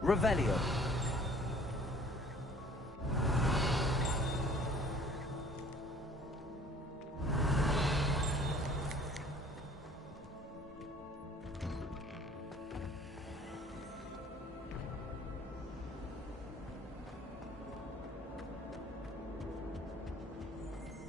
Revelio.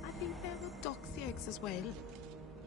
I think there were doxy eggs as well.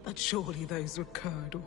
But surely those were curdle.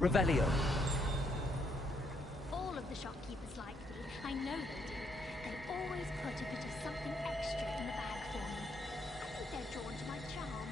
Revelio. All of the shopkeepers like me. I know they do. They always put a bit of something extra in the bag for me. I think they're drawn to my charm.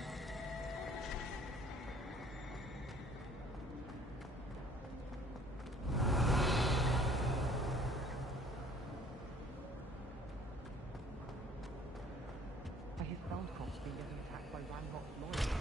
By his sound cops being getting attacked by Ranrock's lawyers.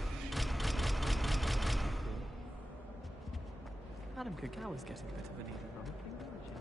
Madame Kagawa's getting a bit of an easy run at King Origin.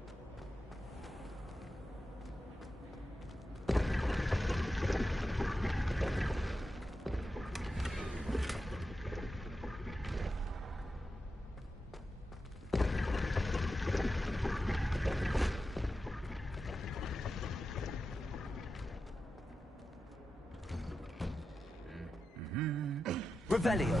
Revelio.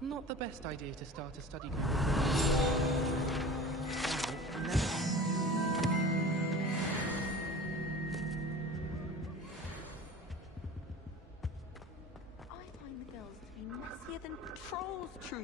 Not the best idea to start a study group.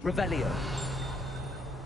Revelio.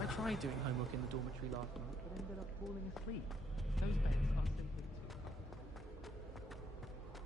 I tried doing homework in the dormitory last month, but ended up falling asleep. Those beds are simply too...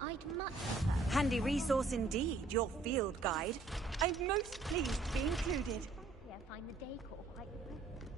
I'd much prefer... Handy resource indeed, your field guide. I'm most pleased to be included. Frankly, I find the decor quite depressing.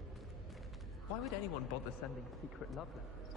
Why would anyone bother sending secret love letters?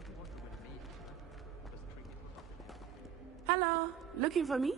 If you want to win me, just treat it. Hello, looking for me?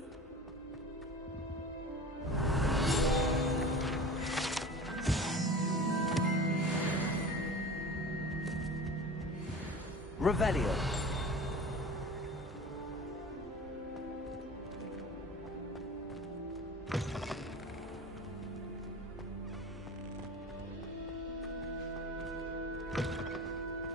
Revelio.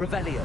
Revelio.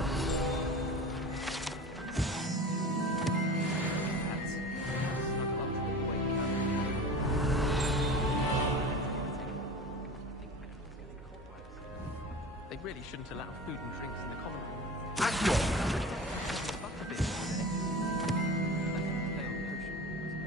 They really shouldn't allow food and drinks in the common room.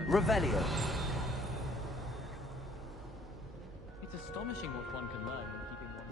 Revelio. It's astonishing what one can learn when keeping one.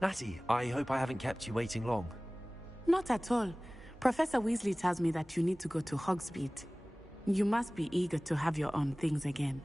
Natty, I hope I haven't kept you waiting long. Not at all. Professor Weasley tells me that you need to go to Hogsmeade. You must be eager to have your own things again.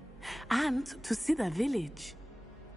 And to see the village.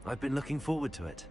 I've been looking forward to it.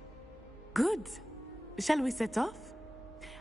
Good. Shall we set off?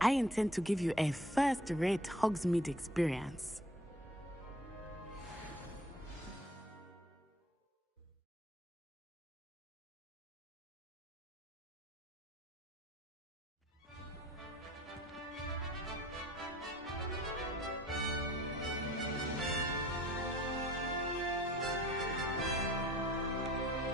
I intend to give you a first-rate Hogsmeade experience.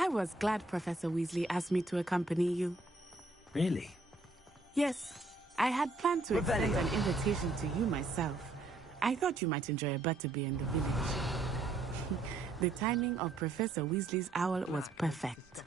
I was glad Professor Weasley asked me to accompany you. Really? Yes. I had planned to extend an invitation to you myself. I thought you might enjoy a butterbeer in the village. The timing of Professor Weasley's owl was perfect.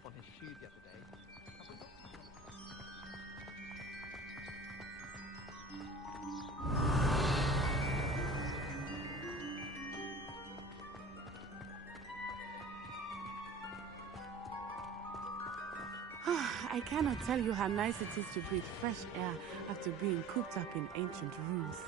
I cannot tell you how nice it is to breathe fresh air after being cooped up in ancient rooms.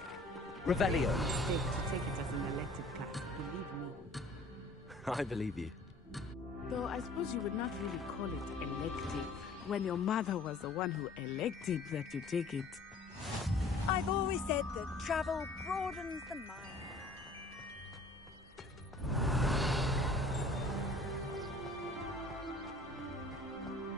Revelio. To take it as an elective class, believe me. I believe you. Though I suppose you would not really call it elective when your mother was the one who elected that you take it. I've always said that travel broadens the mind.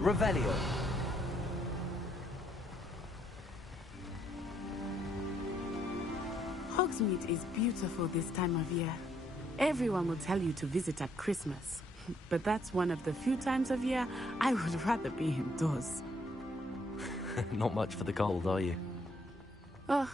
Revelio. Hogsmeade is beautiful this time of year. Everyone will tell you to visit at Christmas. But that's one of the few times of year I would rather be indoors. Not much for the cold, are you? Oh,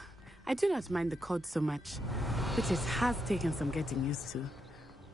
I do not mind the cold so much. But it has taken some getting used to.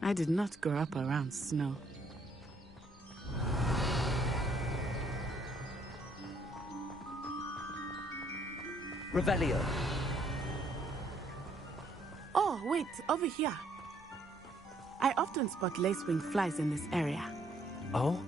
I did not grow up around snow. Revelio. Oh, wait, over here. I often spot lacewing flies in this area. Oh?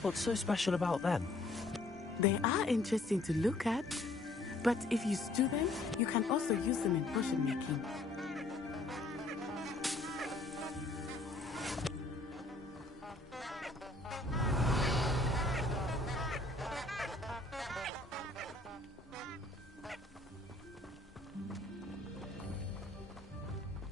What's so special about them? They are interesting to look at, but if you stew them, you can also use them in potion making.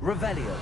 Revelio.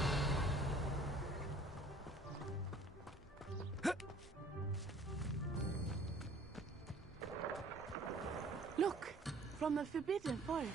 Look, from the Forbidden Forest.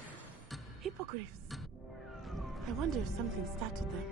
Hippogriffs. I wonder if something startled them.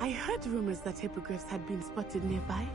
I heard rumors that hippogriffs had been spotted nearby.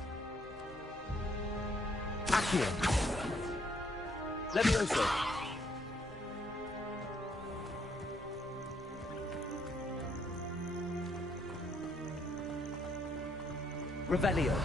Accio. Levioso. Revelio.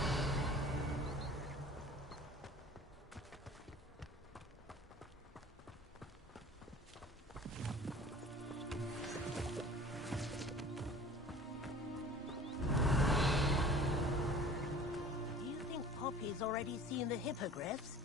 Do you think Poppy's already seen the hippogriffs?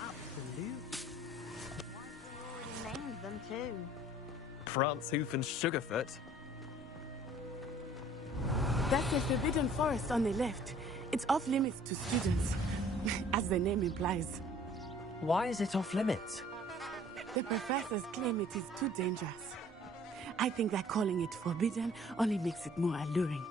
Absolutely. We already named them too. Prancehoof and Sugarfoot. That's the Forbidden Forest on the left. It's off limits to students, as the name implies. Why is it off limits? The professors claim it is too dangerous. I think that calling it forbidden only makes it more alluring.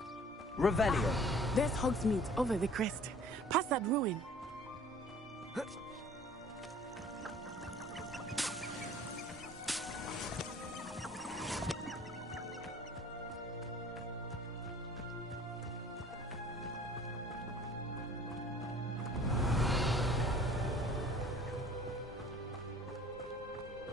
Revelio. There's Hogsmeade over the crest. Past that ruin.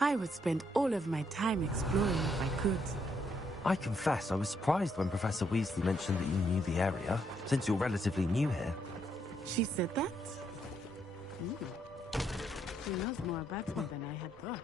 I would spend all of my time exploring if I could. I confess, I was surprised when Professor Weasley mentioned that you knew the area, since you're relatively new here. She said that? She knows more about me than I had thought.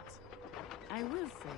I will say,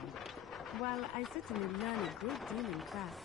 while I certainly learn a great deal in class,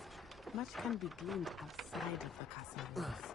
much can be gleaned outside of the castle walls.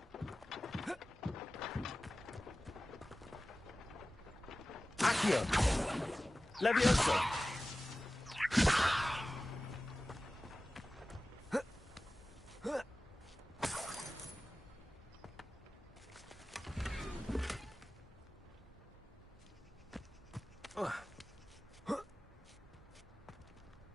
Accio! Levioso!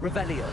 Revelio.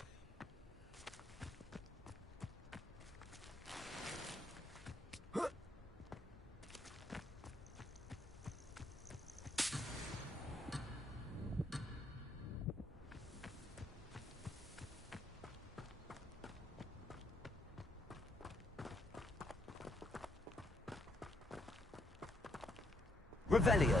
Revelio.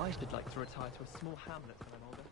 I should like to retire to a small hamlet when I'm older.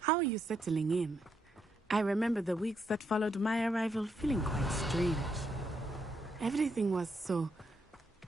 How are you settling in? I remember the weeks that followed my arrival feeling quite strange. Everything was so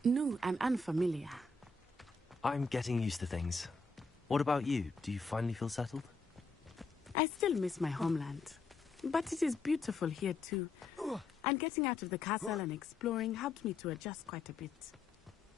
new and unfamiliar. I'm getting used to things. What about you? Do you finally feel settled? I still miss my homeland. But it is beautiful here too. And getting out of the castle and exploring helped me to adjust quite a bit.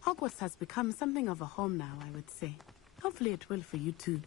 Hogwarts has become something of a home now, I would say. Hopefully it will for you too.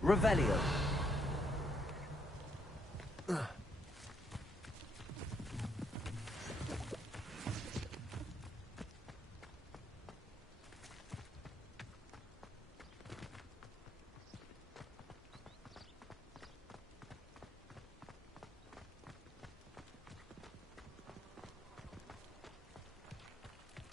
Revelio.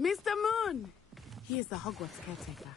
Mr. Moon! He is the Hogwarts caretaker.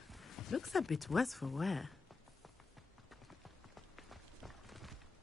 Looks a bit worse for wear.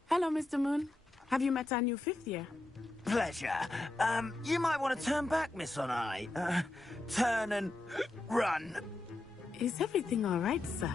Hello, Mr. Moon. Have you met our new fifth year? Pleasure. You might want to turn back, Miss Onai. Turn and run. Is everything all right, sir?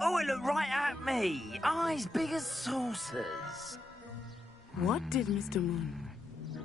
Oh, it looked right at me. Eyes big as saucers. What did Mr. Moon?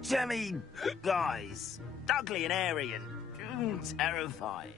Jemmy, guys. Ugly and airy and terrifying.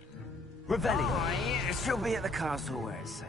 Revelio. She'll be at the castle where it's safe.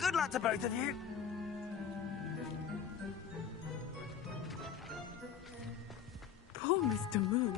Good luck to both of you. Poor Mr. Moon.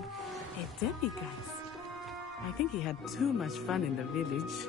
A demiguise. I think he had too much fun in the village.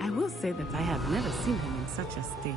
I will say that I have never seen him in such a state.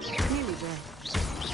Nearly there.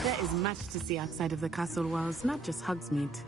There is much to see outside of the castle walls, not just Hogsmeade.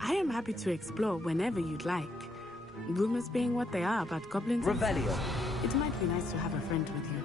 I am happy to explore whenever you'd like. Rumors being what they are about goblins... Revelio. It might be nice to have a friend with you.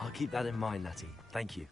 I'll keep that in mind, Natty. Thank you.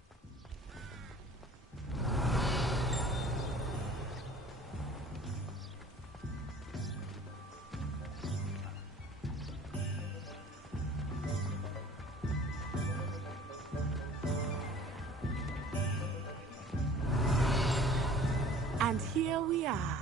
And here we are.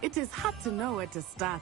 It is hard to know where to start.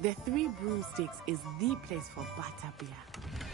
The Three Broomsticks is the place for butterbeer.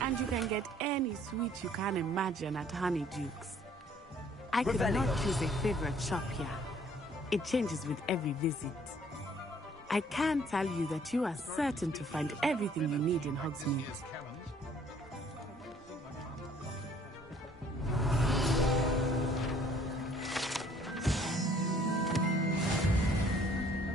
And you can get any sweet you can imagine at Honeyduke's. I could not choose a favorite shop here. It changes with every visit. I can tell you that you are certain to find everything you need in Hogsmeade.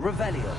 Revelio.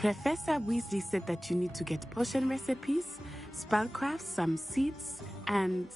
Professor Weasley said that you need to get potion recipes, spellcrafts, some seeds, and...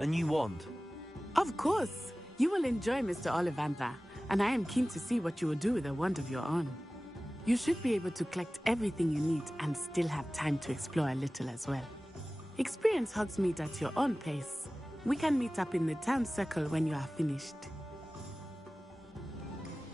A new wand? Of course! You will enjoy Mr. Ollivander, and I am keen to see what you will do with a wand of your own. You should be able to collect everything you need and still have time to explore a little as well. Experience Hogsmeade at your own pace. We can meet up in the town circle when you are finished.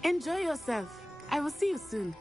Enjoy yourself. I will see you soon.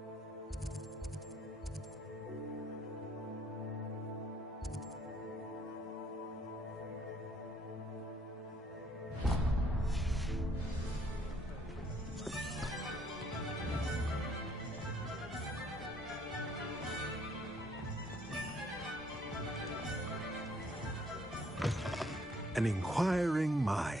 An inquiring mind.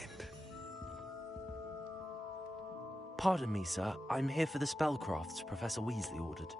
Pardon me, sir. I'm here for the spellcrafts Professor Weasley ordered.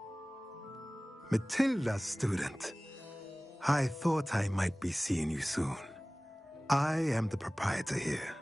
Matilda's student. I thought I might be seeing you soon. I am the proprietor here,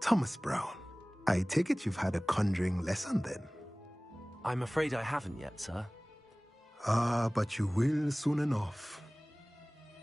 Thomas Brown. I take it you've had a conjuring lesson then? I'm afraid I haven't yet, sir. Ah, but you will soon enough.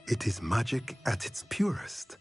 It is magic at its purest,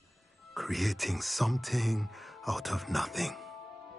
creating something out of nothing.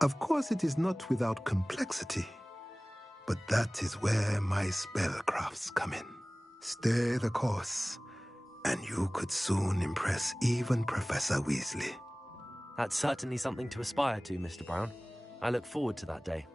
Of course, it is not without complexity, but that is where my spellcrafts come in. Stay the course, and you could soon impress even Professor Weasley. That's certainly something to aspire to, Mr. Brown. I look forward to that day.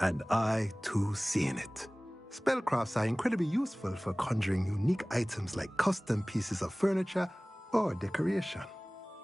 And I, too, seeing it. Spellcrafts are incredibly useful for conjuring unique items like custom pieces of furniture or decoration.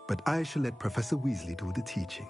But I shall let Professor Weasley do the teaching.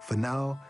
For now,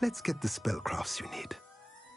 let's get the spellcrafts you need.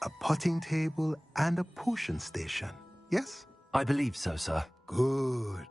A potting table and a potion station, yes? I believe so, sir. Good.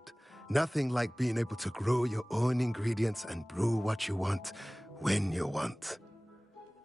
Nothing like being able to grow your own ingredients and brew what you want when you want.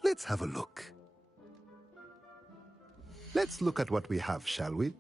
Let's have a look. Let's look at what we have, shall we?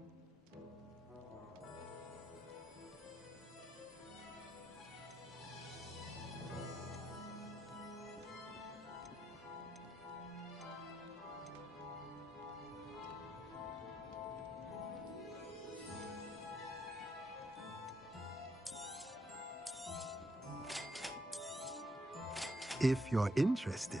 If you're interested,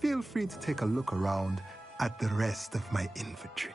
feel free to take a look around at the rest of my inventory.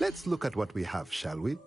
Let's look at what we have, shall we?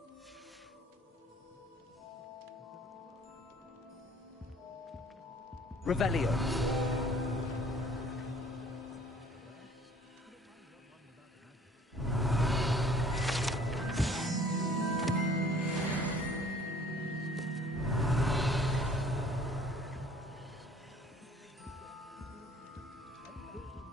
Revelio.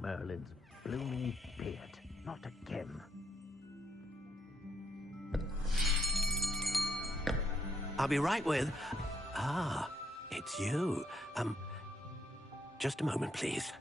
Merlin's blooming beard. Not again. I'll be right with... Ah, it's you. Just a moment, please.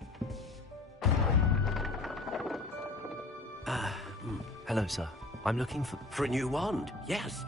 Hello, sir. I'm looking for... For a new wand, yes.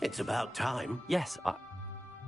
It's about time. Yes,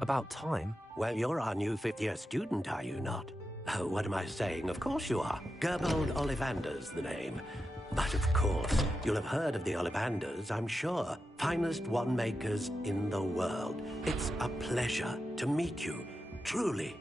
about time? Well, you're our new fifth-year student, are you not? Oh, what am I saying? Of course you are. Gerbold Ollivander's the name. But of course, you'll have heard of the Ollivanders, I'm sure. Finest wand makers in the world. It's a pleasure to meet you, truly.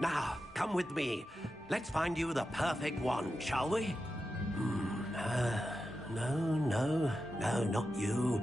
Now, come with me. Let's find you the perfect wand, shall we? No, not you.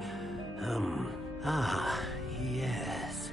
Yes.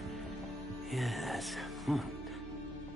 Yes.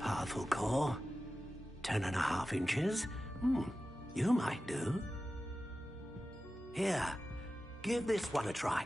Powerful core. 10.5 inches. You might do. Here, give this one a try.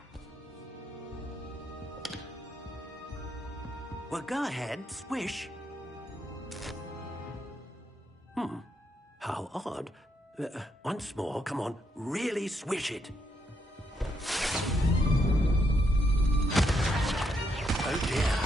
Well, go ahead, swish. How odd. Once more, come on, really swish it. Oh dear.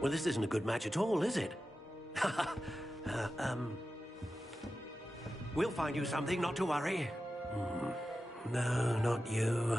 Well, this isn't a good match at all, is it? We'll find you something, not to worry. No, not you.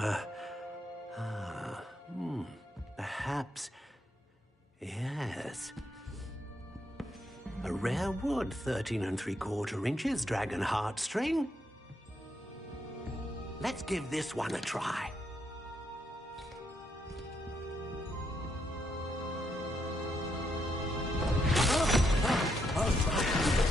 Perhaps. Yes. A rare wood, 13 3/4 inches, dragon heartstring. Let's give this one a try.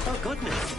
Oh, goodness.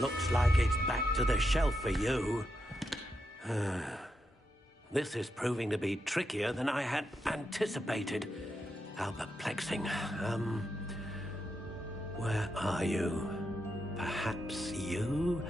Looks like it's back to the shelf for you. This is proving to be trickier than I had anticipated. How perplexing. Where are you? Perhaps you?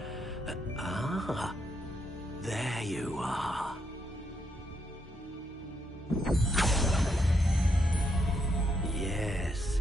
There you are. Yes,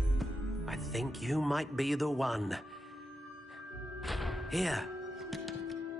I think you might be the one. Here,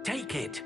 take it.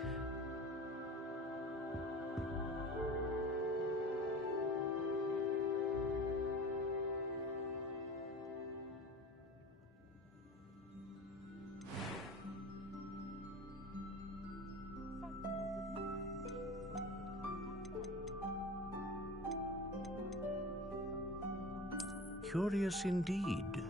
Curious indeed.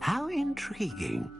How intriguing.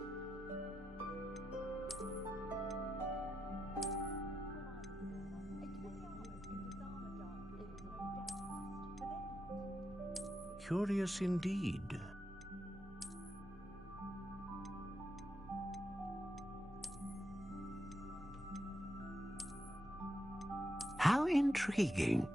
Curious indeed. How intriguing.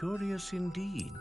Curious indeed.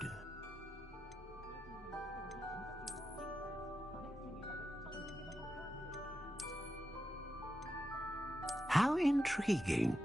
How intriguing.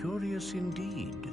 Curious indeed.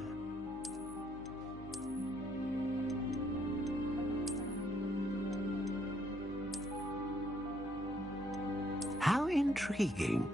How intriguing.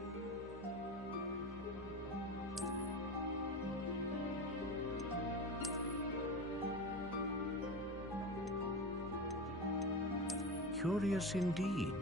Curious indeed.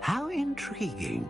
How intriguing.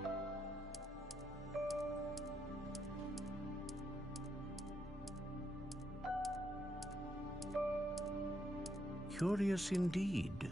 Curious indeed.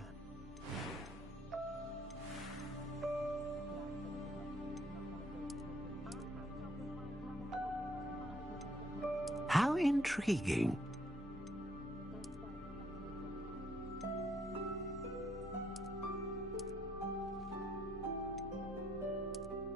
How intriguing.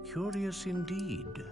Curious indeed.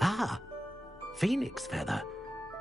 Ah, phoenix feather.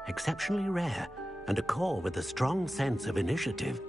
Exceptionally rare, and a core with a strong sense of initiative.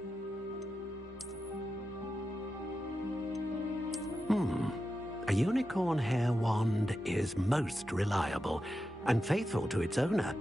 A unicorn hair wand is most reliable and faithful to its owner.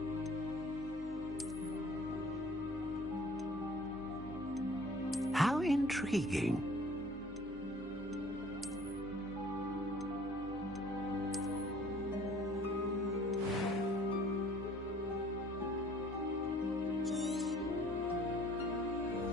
How intriguing.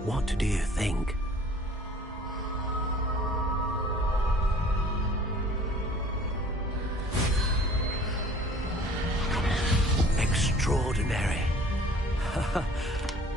What do you think? Extraordinary.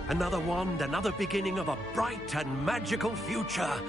Another wand, another beginning of a bright and magical future.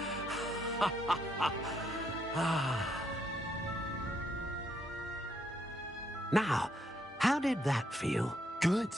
Now, how did that feel? Good.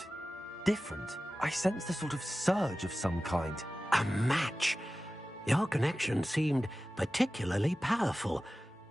Different. I sensed a sort of surge of some kind. A match. Your connection seemed particularly powerful.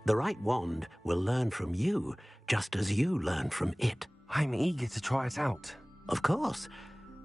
The right wand will learn from you, just as you learn from it. I'm eager to try it out. Of course.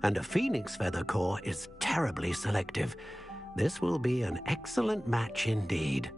And a phoenix feather core is terribly selective. This will be an excellent match indeed.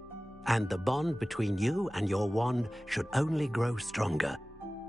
And the bond between you and your wand should only grow stronger.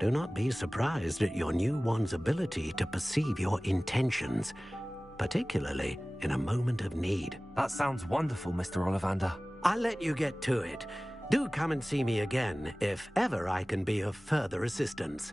Do not be surprised at your new wand's ability to perceive your intentions, particularly in a moment of need. That sounds wonderful, Mr. Ollivander. I'll let you get to it. Do come and see me again if ever I can be of further assistance.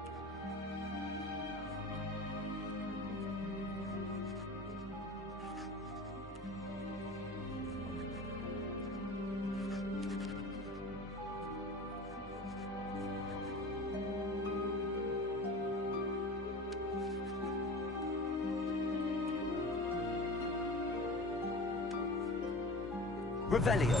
Revelio.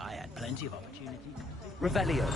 I had plenty of opportunity. Revelio.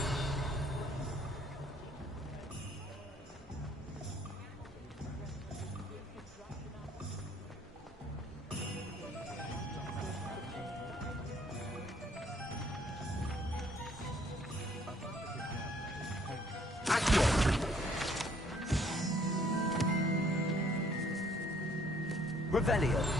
Revelio.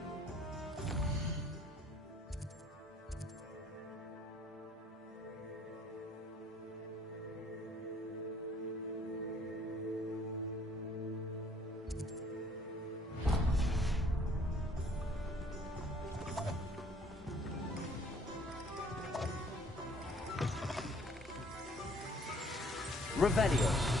Revelio.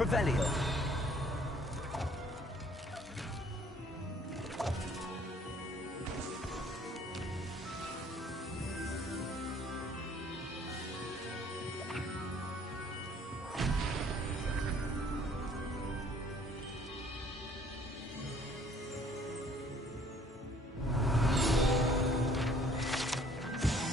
Revelio.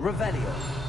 Revelio.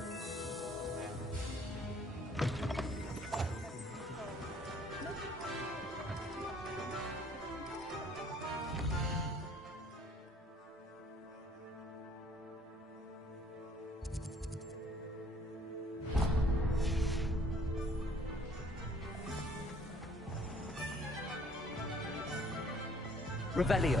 Revelio.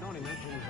Can't imagine how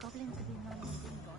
Goblins have been running a bingo.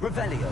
Revelio.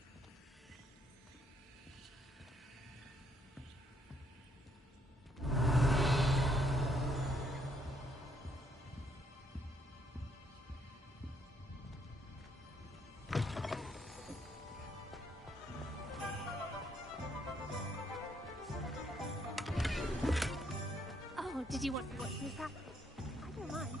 Oh, did you want to watch me practice? I don't mind.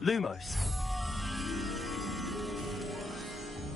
Lumos.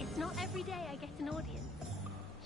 It's not every day I get an audience.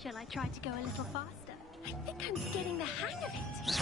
Shall I try to go a little faster? I think I'm getting the hang of it.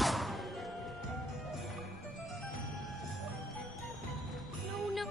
No, no.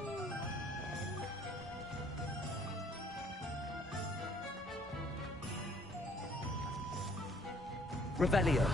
Revelio.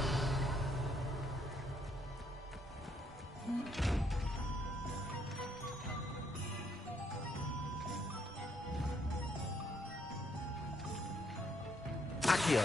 Accio.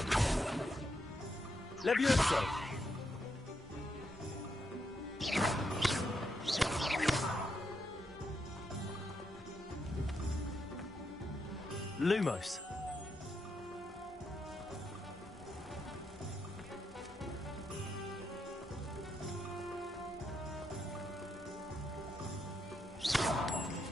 Levioso. Lumos.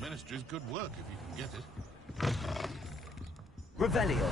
Ministry's good work if you can get it. Revelio.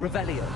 Revelio.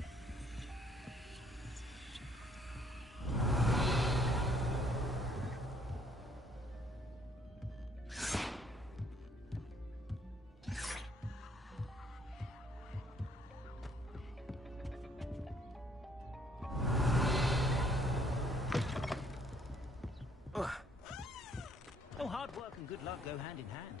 Oh, hard work and good luck go hand in hand.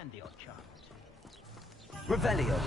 And the odd charm, too. Revelio.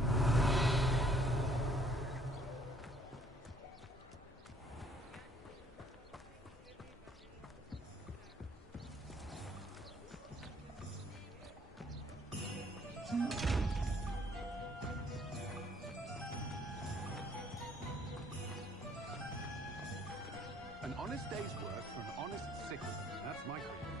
honest day's work for an honest sickle. That's my creed.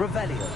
Revelio.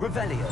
Revelio.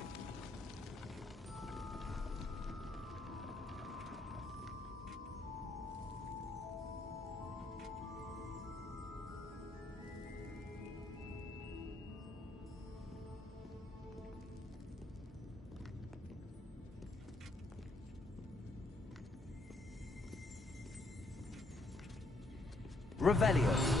Revelio.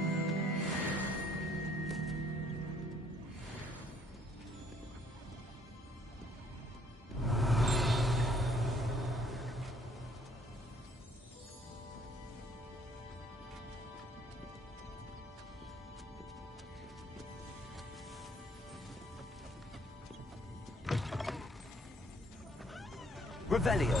Revelio.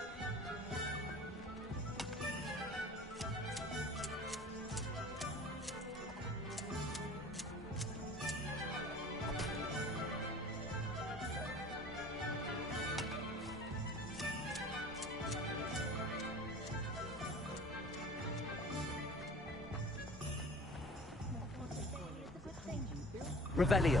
Revelio.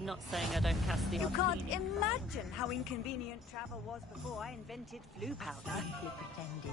Not saying I don't cast the You odd can't meaning. imagine how inconvenient travel was before I invented flu powder. We pretended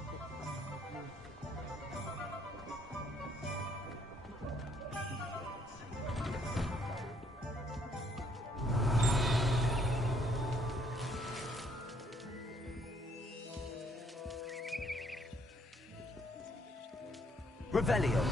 Revelio.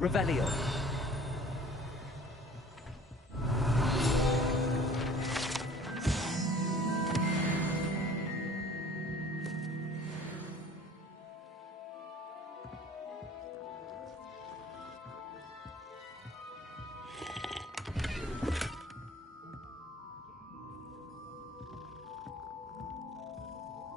Revelio.